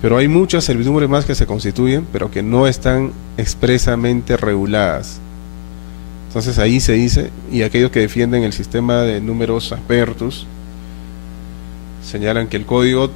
pero hay muchas servidumbres más que se constituyen, pero que no están expresamente reguladas. Entonces ahí se dice, y aquellos que defienden el sistema de numerus apertus, señalan que el Código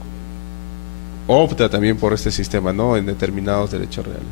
opta también por este sistema, ¿no?, en determinados derechos reales.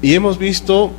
Y hemos visto,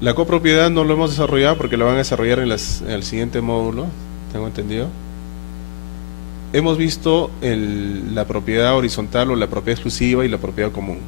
la copropiedad no lo hemos desarrollado porque lo van a desarrollar en el siguiente módulo, tengo entendido. Hemos visto la propiedad horizontal o la propiedad exclusiva y la propiedad común,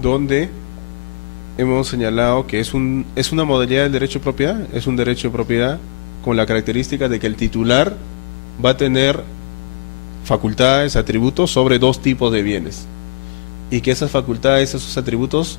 donde hemos señalado que es una modalidad del derecho de propiedad, es un derecho de propiedad con la característica de que el titular va a tener facultades, atributos sobre dos tipos de bienes, y que esas facultades, esos atributos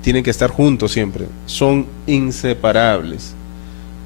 tienen que estar juntos siempre, son inseparables,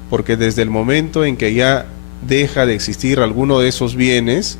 porque desde el momento en que ya deja de existir alguno de esos bienes,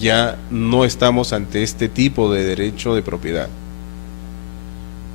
ya no estamos ante este tipo de derecho de propiedad.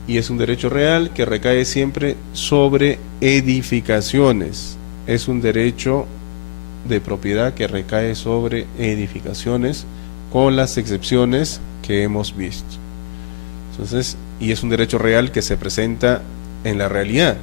Y es un derecho real que recae siempre sobre edificaciones, es un derecho de propiedad que recae sobre edificaciones, con las excepciones que hemos visto. Entonces, y es un derecho real que se presenta en la realidad,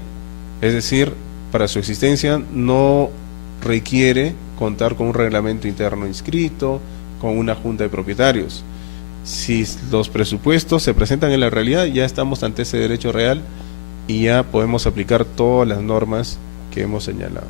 es decir, para su existencia no requiere contar con un reglamento interno inscrito, con una junta de propietarios. Si los presupuestos se presentan en la realidad, ya estamos ante ese derecho real y ya podemos aplicar todas las normas que hemos señalado.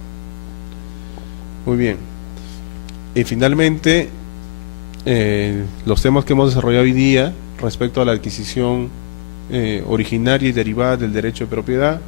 Muy bien. Y finalmente, los temas que hemos desarrollado hoy día respecto a la adquisición originaria y derivada del derecho de propiedad,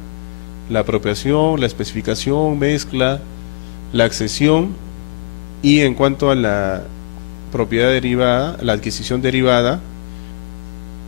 la apropiación, la especificación, mezcla, la accesión, y en cuanto a la propiedad derivada, la adquisición derivada,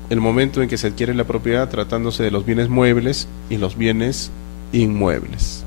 el momento en que se adquiere la propiedad, tratándose de los bienes muebles y los bienes inmuebles.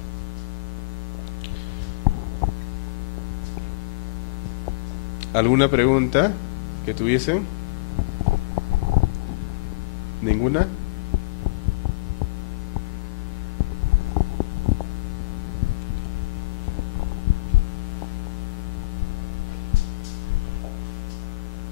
¿Alguna pregunta que tuviesen? ¿Ninguna?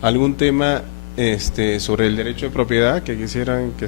¿Algún tema sobre el derecho de propiedad que quisieran que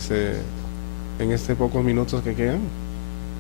en estos pocos minutos que quedan,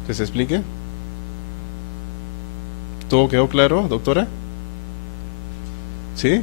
que se explique? ¿Todo quedó claro, doctora? ¿Sí?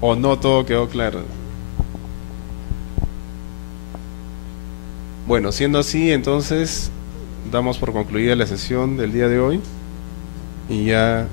¿O no todo quedó claro? Bueno, siendo así, entonces damos por concluida la sesión del día de hoy y ya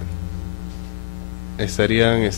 estarían,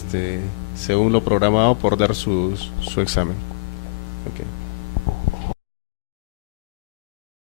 según lo programado, por dar su examen.